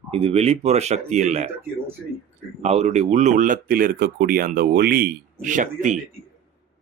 இது வெளிப்புற சக்தி அல்ல. भीतर की रोशनी அவருடைய உள்ளத்தில் இருக்கக்கூடிய அந்த ஒளி சக்தி देती है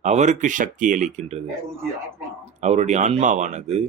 அவருக்கு சக்தி அளிக்கின்றது. और उनकी आत्मा அவருடைய ஆன்மாவானது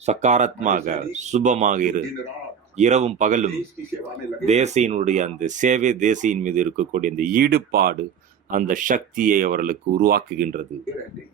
சக்காராத்மாக சுபமாக दिन रात இரவும் பகலும் देश की सेवा में लगे தேசையினுடைய அந்த சேவை, தேசையின் மீது இருக்கக்கூடிய அந்த ஈடுபாடு அந்த சக்தியை அவர்களுக்கு உருவாக்குகின்றது. रहते हैं।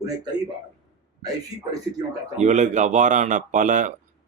उन्हें कई बार ऐसी परिस्थितियों का सामना இவளுக்கு அவ்வாறான பல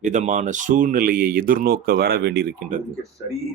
விதமான சூழ்நிலையை எதிர்நோக்க வர வேண்டியிருக்கின்றது. उनके शरीर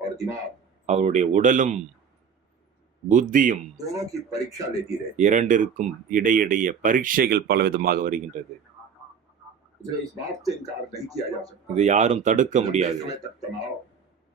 और दिमाग அவருடைய உடலும் புத்தியும் दोनों की परीक्षा लेती रहे। இரண்டிற்கும் இடையிடையே பரீட்சைகள் பலவிதமாக வருகின்றது. इसलिए इस बात से इनकार नहीं किया जा सकता। இதை யாரும் தடுக்க முடியாது. समय तक तनाव,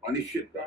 अनिश्चितता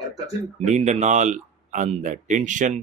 और कठिन நீண்ட நாள் அந்த டென்ஷன்,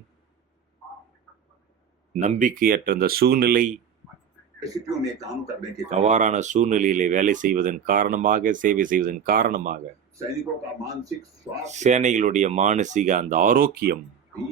நம்பிக்கையற்ற அந்த சூழ்நிலை, परिस्थितियों में काम करने के कारण அவ்வாறான சூழ்நிலையிலே வேலை செய்வதன் காரணமாக, சேவை செய்வதன் காரணமாக सैनिकों का मानसिक स्वास्थ्य சேனைகளுடைய மானசீக அந்த ஆரோக்கியம் भी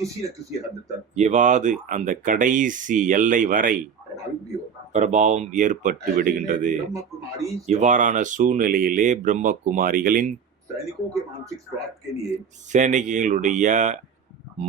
किसी न किसी हद तक எவ்வாறு அந்த கடைசி எல்லை வரை प्रभावित भी होता है। பிரபாவம் ஏற்பட்டு விடுகின்றது. ब्रह्म कुमारी இவ்வாறான சூழ்நிலையிலே பிரம்மகுமாரிகளின் सैनिकों के मानसिक स्वास्थ्य के लिए சேனைகளுடைய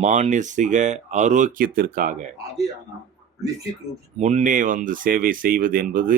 மானசீக ஆரோக்கியத்திற்காக आगे आना निश्चित रूप से முன்னே சேவை செய்வது என்பது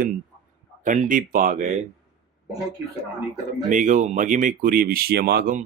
கண்டிப்பாக बहुत ही सराहनीय कदम है। மிகவும் மகிமைக்குரிய விஷயமாகும்.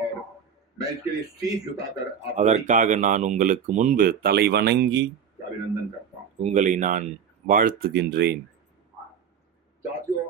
और मैं इसके लिए शीश झुकाकर आपको அதற்காக நான் உங்களுக்கு முன்பு தலை வணங்கி अभिनंदन करता हूँ। உங்களை நான் வாழ்த்துகின்றேன். साथियों,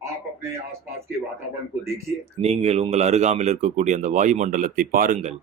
आप अपने आसपास के वातावरण को देखिए। நீங்கள் உங்கள் அருகாமையில் இருக்கக்கூடிய அந்த வாயுமண்டலத்தை பாருங்கள்.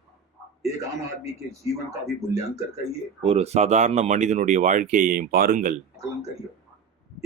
एक आम आदमी के जीवन का भी मूल्यांकन करिए, ஒரு சாதாரண மனிதனுடைய வாழ்க்கையையும் பாருங்கள். आकलन करिए।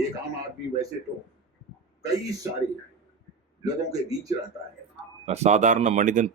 एक आम आदमी वैसे तो कई सारे लोगों के बीच रहता है, சாதாரண மனிதன்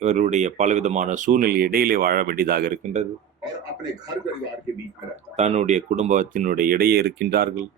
இவருடைய பலவிதமான சூழ்நிலை இடையிலே வாழ வேண்டியதாக இருக்கின்றது. और अपने घर परिवार के बीच में रहता है। தன்னுடைய குடும்பத்தினுடைய இடையே இருக்கின்றார்கள்.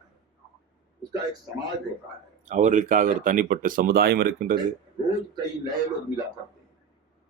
उसका एक समाज होता है। அவர்களுக்காக ஒரு தனிப்பட்ட சமுதாயம் இருக்கின்றது. रोज कई नए लोग मिला करते हैं।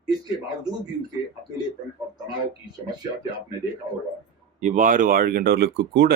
इसके बावजूद भी उसे अकेलेपन और तनाव की समस्या से आपने देखा होगा। இவ்வாறு வாழ்கின்றவர்களுக்கு கூட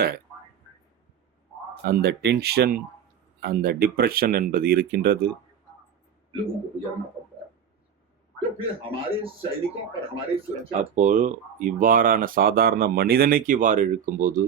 அந்த டென்ஷன், அந்த டிப்ரெஷன் என்பது இருக்கின்றது. लोगों को गुजरना पड़ता है। तो फिर हमारे सैनिकों पर हमारे सुरक्षा அப்போ இவ்வாறான சாதாரண மனிதனுக்கு இவ்வாறு இருக்கும்போது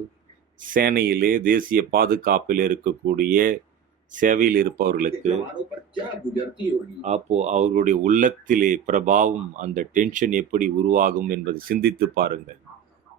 சேனையிலே தேசிய பாதுகாப்பில் இருக்கக்கூடிய சேவையில் के இருப்பவர்களுக்கு जवानों पर क्या गुजरती होगी। அப்போ அவர்களுடைய உள்ளத்திலே பிரபாவம் அந்த டென்ஷன் எப்படி உருவாகும் என்பதை சிந்தித்து பாருங்கள்.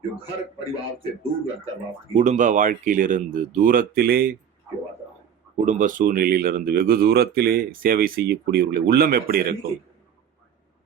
जो घर परिवार से दूर रहकर राष्ट्र குடும்ப வாழ்க்கையிலிருந்து தூரத்திலே, की सेवा कर रहे हैं। குடும்ப சூழ்நிலையிலிருந்து வெகு தூரத்திலே சேவை செய்யக்கூடியவர்களுடைய உள்ளம் எப்படி இருக்கும்?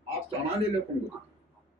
आप सामान्य लोगों को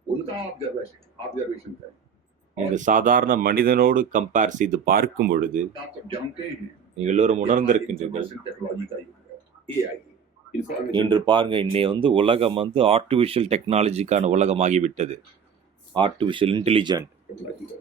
उनका ऑब्जर्वेशन करें। இந்த சாதாரண மனிதனோடு கம்பேர் செய்து பார்க்கும் பொழுது आप सब जानते हैं நீங்கள் எல்லோரும் कि हमारी உணர்ந்திருக்கின்றீர்கள். information टेक्नोलॉजी का युग है, AI इंफॉर्मेशन இன்று பாருங்க, இன்னைய உலகம் ஆர்டிஃபிஷியல் டெக்னாலஜிக்கான உலகமாகிவிட்டது. Artificial intelligent. टेक्नोलॉजी का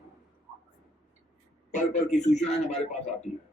पल पल की सूचनाएं हमारे पास आती हैं।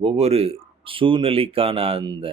ஒவ்வொரு சூழ்நிலைக்கான அந்த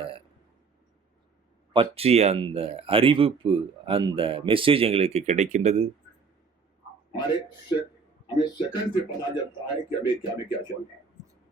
பற்றிய அந்த அறிவிப்பு, அந்த மெசேஜ் எங்களுக்கு கிடைக்கின்றது. हमें सेकंड से पता चलता है कि अभी क्या में क्या चल रहा है।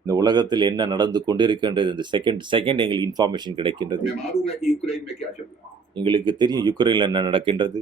இந்த உலகத்தில் என்ன நடந்து கொண்டிருக்கின்றது, இந்த செகண்ட் எங்களுக்கு இன்ஃபர்மேஷன் கிடைக்கின்றது. हमें मालूम है कि यूक्रेन में क्या चल रहा है। எங்களுக்கு தெரியும் யுக்ரைன்ல என்ன நடக்கின்றது.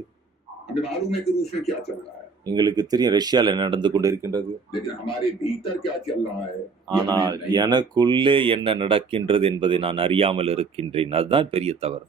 हमें मालूम है कि रूस में क्या चल रहा है। எங்களுக்கு தெரியும் ரஷ்யால என்ன நடந்து கொண்டிருக்கின்றது. लेकिन हमारे भीतर क्या चल रहा है ये ஆனால் हमें नहीं। எனக்குள்ளே என்ன நடக்கின்றது என்பதை நான் அறியாமல் இருக்கின்றேன். அதுதான் பெரிய தவறு.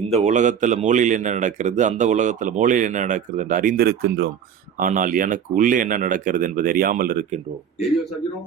இந்த உலகத்துல மூலையில் என்ன நடக்கிறது, அந்த உலகத்துல மூலையில் என்ன நடக்கிறது என்று அறிந்திருக்கின்றோம். ஆனால் எனக்கு உள்ளே என்ன நடக்கிறது என்பதை அறியாமல் இருக்கின்றோம். देवियों सज्जनों,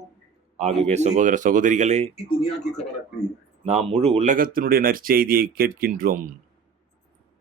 ஆகவே சகோதர சகோதரிகளே, की दुनिया की खबर रखनी है நாம் முழு உலகத்தினுடைய நற்செய்தியை கேட்கின்றோம்.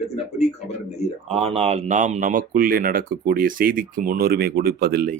लेकिन अपनी खबर नहीं रखते। ஆனால் நாம் நமக்குள்ளே நடக்கக்கூடிய செய்திக்கு முன்னுரிமை கொடுப்பதில்லை.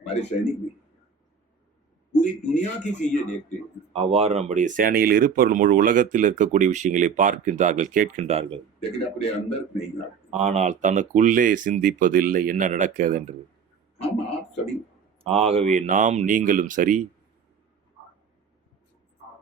हमारे सैनिक भी पूरी दुनिया की चीजें देखते हैं அவ்வாறு நம்முடைய சேனையில் இருப்பவர்கள் முழு உலகத்தில் இருக்கக்கூடிய விஷயங்களை பார்க்கின்றார்கள், கேட்கின்றார்கள். लेकिन अपने अंदर नहीं लाते। ஆனால் தனக்குள்ளே சிந்திப்பதில்லை என்ன நடக்கிறது என்று. हम आप सभी ஆகவே நாம் நீங்களும் சரி,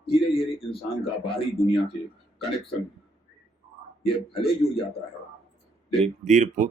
धीरे धीरे इंसान का बाहरी दुनिया से कनेक्शन ये भले जुड़ जाता है தீர்ப்பு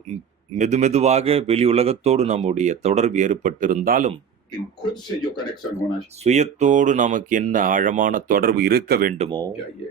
மெதுமெதுவாக வெளி உலகத்தோடு நம்முடைய தொடர்பு ஏற்பட்டிருந்தாலும் लेकिन खुद से जो कनेक्शन होना சுயத்தோடு நமக்கு என்ன ஆழமான தொடர்பு இருக்க வேண்டுமோ चाहिए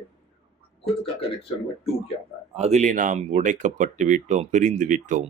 खुद का कनेक्शन वो टूट जाता है। அதிலே நாம் உடைக்கப்பட்டு விட்டோம், பிரிந்து விட்டோம்.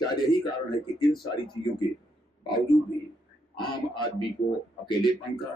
शायद यही कारण है कि इन सारी चीजों के बावजूद भी आम आदमी को अकेलेपन का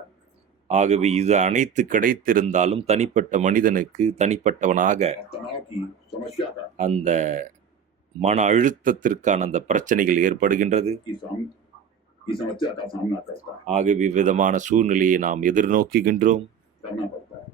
ஆகவே இது அனைத்து கிடைத்திருந்தாலும் தனிப்பட்ட மனிதனுக்கு தனிப்பட்டவனாக और तनाव की समस्या का அந்த மன அழுத்தத்திற்கான அந்த பிரச்சனைகள் ஏற்படுகின்றது. की समस्या का सामना करता है ஆகவே விதமான சூழ்நிலையை நாம் எதிர்நோக்குகின்றோம். करना पड़ता है।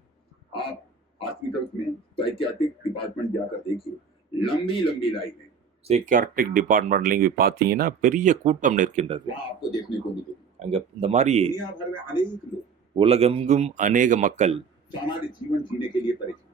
आप हॉस्पिटल में साइकियाट्रिक डिपार्टमेंट जाकर देखिए, लंबी लंबी लाइनें சைக்காட்ரிக் டிபார்ட்மெண்ட்ல போய் பார்த்தீங்கன்னா பெரிய கூட்டம் நிற்கின்றது. वहाँ आपको देखने को मिलेगी। அங்க இந்த மாதிரி दुनिया भर में अनेक लोग உலகெங்கும் अनेक மக்கள் सामान्य जीवन जीने के लिए परेशान।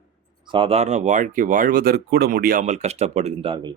சாதாரண வாழ்க்கை வாழ்வதற்கு கூட முடியாமல் கஷ்டப்படுகின்றார்கள்.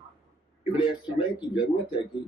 इसलिए समय की जरूरत है कि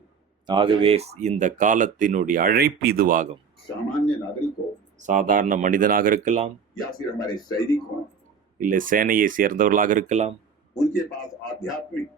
ஆகவே இந்த காலத்தினுடைய அழைப்பு இதுவாகும். सामान्य नागरिक हो சாதாரண மனிதனாக இருக்கலாம், या फिर हमारे सैनिक हो, இல்லை சேனையை சேர்ந்தவர்களாக இருக்கலாம், उनके पास आध्यात्मिक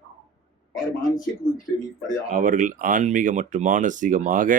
और मानसिक रूप से भी पर्याप्त அவர்கள் ஆன்மீக மற்றும் மானசீகமாக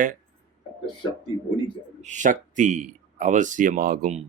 शक्ति होनी चाहिए சக்தி அவசியமாகும்.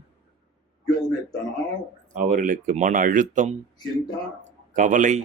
जो उन्हें तनाव, அவர்களுக்கு மன அழுத்தம், चिंता, கவலை,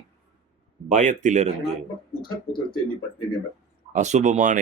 பயத்திலிருந்து, भावनात्मक उथल पुथल से निपटने में मदद அசுபமான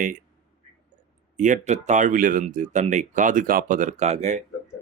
ஏற்றத்தாழ்விலிருந்து தன்னை பாதுகாப்பதற்காக करे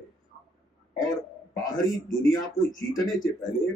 और बाहरी दुनिया को जीतने से पहले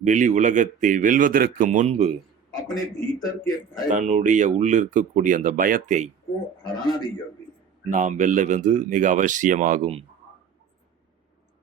வெளி உலகத்தை வெல்வதற்கு முன்பு अपने भीतर के भय தன்னுடைய உள்ளிருக்கக்கூடிய அந்த பயத்தை को हराना भी जरूरी है। நாம் வெல்லுவது मिக அவசியமாகும்.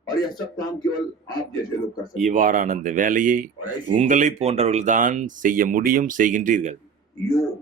और यह सब काम केवल आप जैसे लोग कर सकते இவ்வாறான அந்த வேலையை हैं। और ऐसी உங்களை போன்றவர்கள் தான் செய்ய முடியும், செய்கின்றீர்கள். योग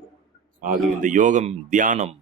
ஆகவே இந்த யோகம், தியானம்,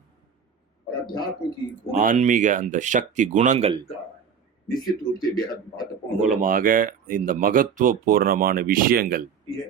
और अध्यात्म की ஆன்மீக அந்த சக்தி குணங்கள் भूमिका निश्चित रूप से बेहद महत्वपूर्ण மூலமாக இந்த மகத்துவபூர்ணமான விஷயங்கள், है।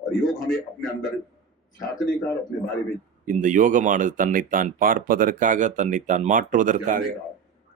और योग हमें अपने अंदर झांकने का और अपने बारे में இந்த யோகமானது தன்னைத்தான் பார்ப்பதற்காக, தன்னைத்தான் மாற்றுவதற்காக जानने का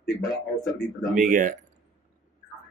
एक बड़ा अवसर भी प्रदान மிக करता है।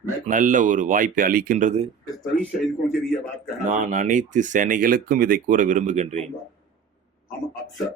मैं நல்ல ஒரு வாய்ப்பை அளிக்கின்றது. इस सभी सैनिकों से भी यह बात कहना நான் அனைத்து சேனைகளுக்கும் இதை கூற விரும்புகின்றேன். चाहूंगा। हम अक्सर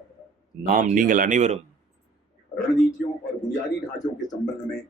நீங்கள் அனைவரும் रण रणनीतियों और बुनियादी ढांचों के संबंध में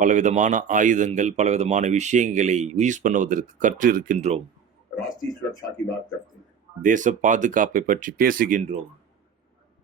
பலவிதமான ஆயுதங்கள் பலவிதமான விஷயங்களை யூஸ் பண்ணுவதற்கு கற்றிருக்கின்றோம். राष्ट्रीय सुरक्षा की बात करते हैं, தேச பாதுகாப்பை பற்றி பேசுகின்றோம்.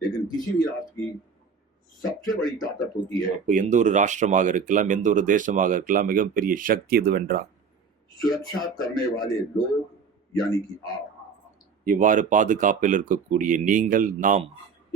लेकिन किसी भी राष्ट्र की सबसे बड़ी ताकत होती है அப்போ எந்த ஒரு ராஷ்டிரமாக இருக்கலாம், எந்த ஒரு தேசமாக இருக்கலாம், மிகப்பெரிய சக்தி எதுவென்றால் सुरक्षा करने वाले लोग यानी कि आप இவ்வாறு பாதுகாப்பில் இருக்கக்கூடிய நீங்கள், நாம்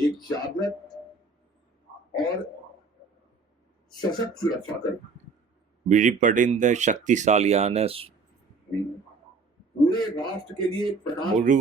एक जागृत और सशक्त सुरक्षा कर விழிப்படைந்த சக்திசாலியான पूरे राष्ट्र के लिए प्रकाश முழு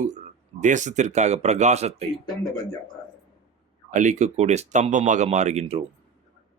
தேசத்திற்காக பிரகாசத்தை स्तंभ बन जाता है, அளிக்கக்கூடிய ஸ்தம்பமாக மாறுகின்றோம்.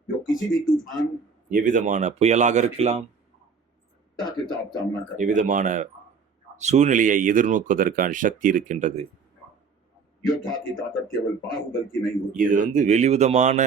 जो किसी भी तूफान எவ்விதமான புயலாக இருக்கலாம், के साथ सामना कर எவ்விதமான சூழ்நிலையை எதிர்நோக்குவதற்கான சக்தி இருக்கின்றது. योद्धा की ताकत केवल बाहुबल की नहीं होती இது வெளிவிதமான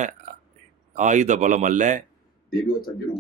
ஆயுத பலம் அல்ல, देवियों सज्जनों,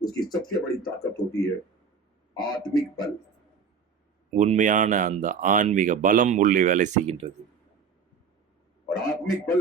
उसकी सबसे बड़ी ताकत होती है आत्मिक बल। உண்மையான அந்த ஆன்மீக பலம் உள்ளே வேலை செய்கின்றது. और आत्मिक बल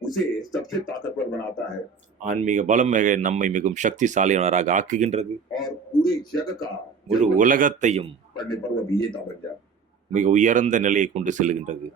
उसे सबसे ताकतवर बनाता है ஆன்மீக பலம் நம்மை மிகவும் சக்திசாலியானவராக ஆக்குகின்றது. और पूरे जग का முழு உலகத்தையும் पढ़ने पर वह विजेता बन जाता है। மிக உயர்ந்த நிலையை கொண்டு செல்கின்றது.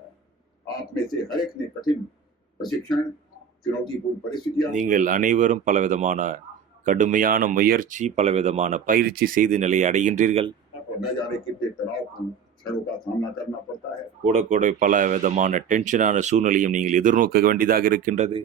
आप में से हर एक ने कठिन प्रशिक्षण, चुनौतीपूर्ण परिस्थितियां நீங்கள் அனைவரும் பலவிதமான கடுமையான முயற்சி, பலவிதமான பயிற்சி செய்து நிலையை அடைகின்றீர்கள். और न जाने कितने तनावपूर्ण क्षणों का सामना करना पड़ता है, கூட கூட பல விதமான டென்ஷனான சூழ்நிலையும் நீங்கள் எதிர்நோக்க வேண்டியதாக இருக்கின்றது.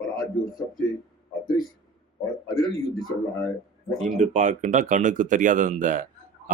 पर आज जो सबसे अदृश्य और अविरल युद्ध चल रहा है वह இன்று பார்க்கின்ற கண்ணுக்கு தெரியாத அந்த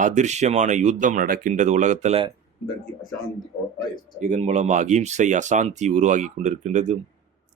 அதிர்ஷ்யமான யுத்தம் நடக்கின்றது உலகத்துல. अंदर की अशांति और अस्थिरता। இதன் மூலமாக அகிம்சை, அசாந்தி உருவாகி கொண்டிருக்கின்றது.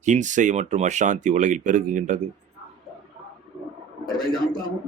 ஹிம்சை மற்றும் அசாந்தி உலகில் பெருகுகின்றது. और मैं जानता हूँ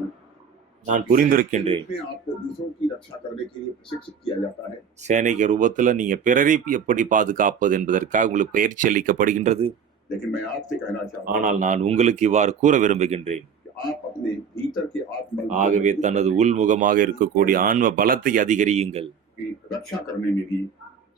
நான் புரிந்திருக்கின்றேன். इसमें आपको दूसरों की रक्षा करने के लिए प्रशिक्षित किया जाता है, சேனைக ரூபத்துல நீங்க பிறரை எப்படி பாதுகாப்பது என்பதற்காக உங்களுக்கு பயிற்சி அளிக்கப்படுகின்றது. लेकिन मैं आपसे कहना चाहता हूँ ஆனால் நான் உங்களுக்கு இவ்வாறு கூற விரும்புகின்றேன். कि आप अपने भीतर के आत्मबल ஆகவே தனது உள்முகமாக இருக்கக்கூடிய ஆன்ம பலத்தை அதிகரியுங்கள். की रक्षा करने में भी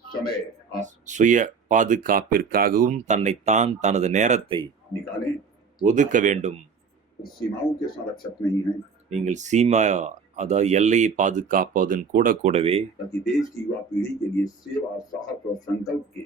समय आप சுய பாதுகாப்பிற்காகவும் தன்னைத்தான் தனது நேரத்தை निकालें। ஒதுக்க வேண்டும். सीमाओं के संरक्षक नहीं हैं, நீங்கள் சீமா, அதாவது எல்லையை பாதுகாப்பதன் கூடவே ताकि देश की युवा पीढ़ी के लिए सेवा, साहस और संकल्प के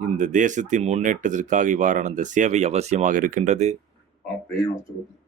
இந்த தேசத்தின் முன்னேற்றத்திற்காக இவ்வாறான அந்த சேவை அவசியமாக இருக்கின்றது. आप प्रेरणा स्रोत हैं।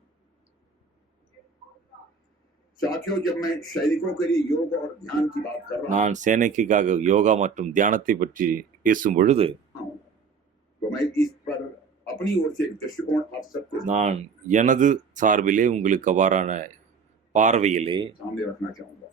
साथियों, जब मैं सैनिकों के लिए योग और ध्यान की बात कर रहा நான் சேனைக்காக யோகா மற்றும் தியானத்தை பற்றி பேசும் பொழுது हूँ तो मैं इस पर अपनी ओर से एक दृष्टिकोण आप सबके நான் எனது சார்பிலே உங்களுக்கு அவ்வாறான பார்வையிலே सामने रखना चाहूंगा।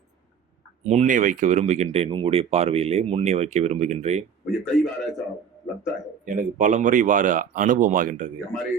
முன்னே வைக்க விரும்புகின்றேன். உங்களுடைய பார்வையிலே முன்னே வைக்க விரும்புகின்றேன். मुझे कई बार ऐसा लगता है எனக்கு பலமுறை இவ்வாறு அனுபவமாகின்றது. कि हमारे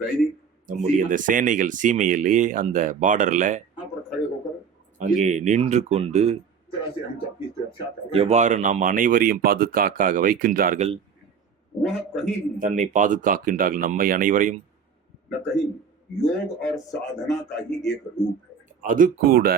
सैनिक நம்முடைய இந்த சேனைகள் சீமையிலே அந்த பார்டர்ல यहाँ पर खड़े होकर அங்கே நின்று கொண்டு इस तरह से हम सबकी सुरक्षा कर रहे हैं, எவ்வாறு நாம் அனைவரையும் பாதுகாக்க வைக்கின்றார்கள், वह कहीं தன்னை பாதுகாக்கின்றார்கள் நம்மை அனைவரையும். न कहीं योग और साधना का ही एक रूप है। அது கூட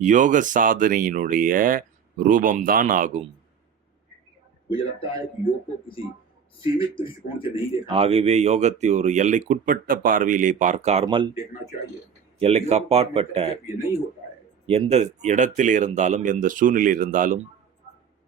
யோக சாதனையினுடைய ரூபம்தான் ஆகும். मुझे लगता है कि योग को किसी सीमित दृष्टिकोण से नहीं ஆகவே யோகத்தை ஒரு எல்லைக்குட்பட்ட பார்வையிலே பார்க்காமல் देखना चाहिए। எல்லைக்கு அப்பாற்பட்ட ये नहीं होता है எந்த இடத்தில் இருந்தாலும் எந்த சூழ்நிலை இருந்தாலும்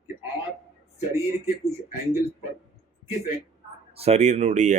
कि आप शरीर के कुछ एंगल्स पर किस சரீரனுடைய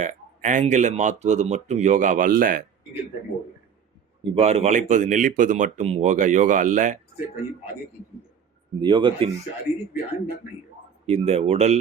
ஆங்கிளை மாற்றுவது மட்டும் யோகாவல்ல. एंगल पर मोड़ रहे हैं, இவ்வாறு வளைப்பது நெளிப்பது மட்டும் யோகா அல்ல. इससे कहीं आगे की चीज है। இந்த யோகத்தின் शारीरिक व्यायाम मत नहीं है, இந்த உடல்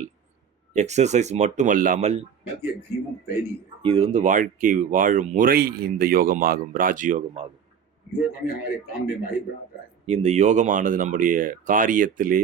எக்ஸசைஸ் மட்டுமல்லாமல் बल्कि एक जीवन शैली है। இது வாழ்க்கை வாழும் முறை இந்த யோகமாகும், ராஜயோகமாகும். योग हमें हमारे काम में माहिर बनाता है। இந்த யோகமானது நம்முடைய காரியத்திலே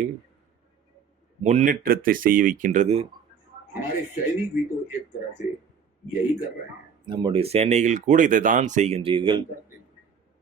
முன்னேற்றத்தை செய்ய வைக்கின்றது. हमारे सैनिक भी तो एक तरह से यही कर रहे हैं, நம்முடைய சேனைகள் கூட இதை தான் செய்கின்றீர்கள்.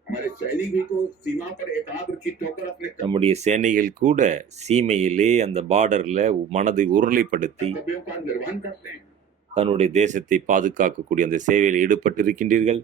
हमारे सैनिक भी तो सीमा पर एकाग्र चित्त होकर अपने நம்முடைய சேனைகள் கூட சீமையிலே அந்த பார்டர்ல மனதை உருளைப்படுத்தி कर्तव्यों का निर्वहन करते हैं। தன்னுடைய தேசத்தை பாதுகாக்கக்கூடிய அந்த சேவையில் ஈடுபட்டிருக்கின்றீர்கள்.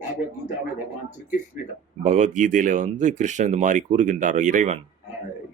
भागवत गीता में भगवान श्री कृष्ण ने कहा பகவத்கீதையில கிருஷ்ணன் இந்த மாதிரி கூறுகின்றார். இறைவன்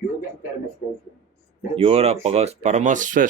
योग कर्मस्को யோரா பரமஸ்வ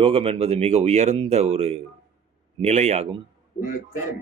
யோகம் என்பது மிக உயர்ந்த ஒரு நிலையாகும். उन्होंने कर्म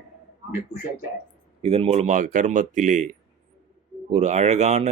में कुशलता, இதன் மூலமாக கர்மத்திலே ஒரு அழகான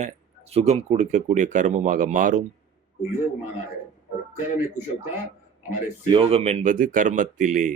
சுகம் கொடுக்கக்கூடிய கர்மமாக மாறும். को योग माना है और कर्म में कुशलता हमारे யோகம் என்பது கர்மத்திலே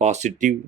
பாசிட்டிவ்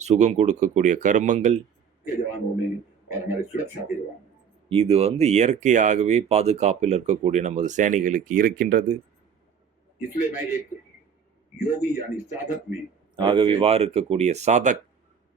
சுகம் கொடுக்கக்கூடிய கர்மங்கள். के जवानों में और हमारे सुरक्षा के जवान में। இது இயற்கையாகவே பாதுகாப்பில் இருக்கக்கூடிய நமது சேனைகளுக்கு இருக்கின்றது. इसलिए मैं एक योगी यानी साधक में ஆகவே இவ்வாறு இருக்கக்கூடிய சாதக்,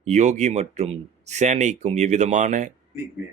யோகி மற்றும் சேனைக்கும் எவ்விதமான तकनीक में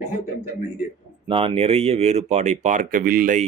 बहुत अंतर नहीं देखता हूँ। நான் நிறைய வேறுபாடை பார்க்கவில்லை.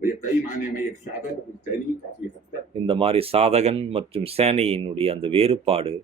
मुझे कई मायने में एक साधक और सैनिक काफी हद तक இந்த மாதிரி சாதகன் மற்றும் சேனையினுடைய அந்த வேறுபாடு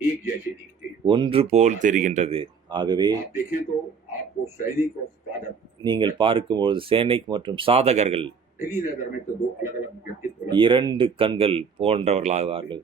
एक जैसे दिखते हैं। ஒன்று போல் தெரிகின்றது. ஆகவே आप देखें तो आपको सैनिक और साधक நீங்கள் பார்க்கும்பொழுது சேனை மற்றும் சாதகர்கள் पहली नजर में तो दो अलग अलग व्यक्तित्व लगते हैं। இரண்டு கண்கள் போன்றவர்களாவார்கள்.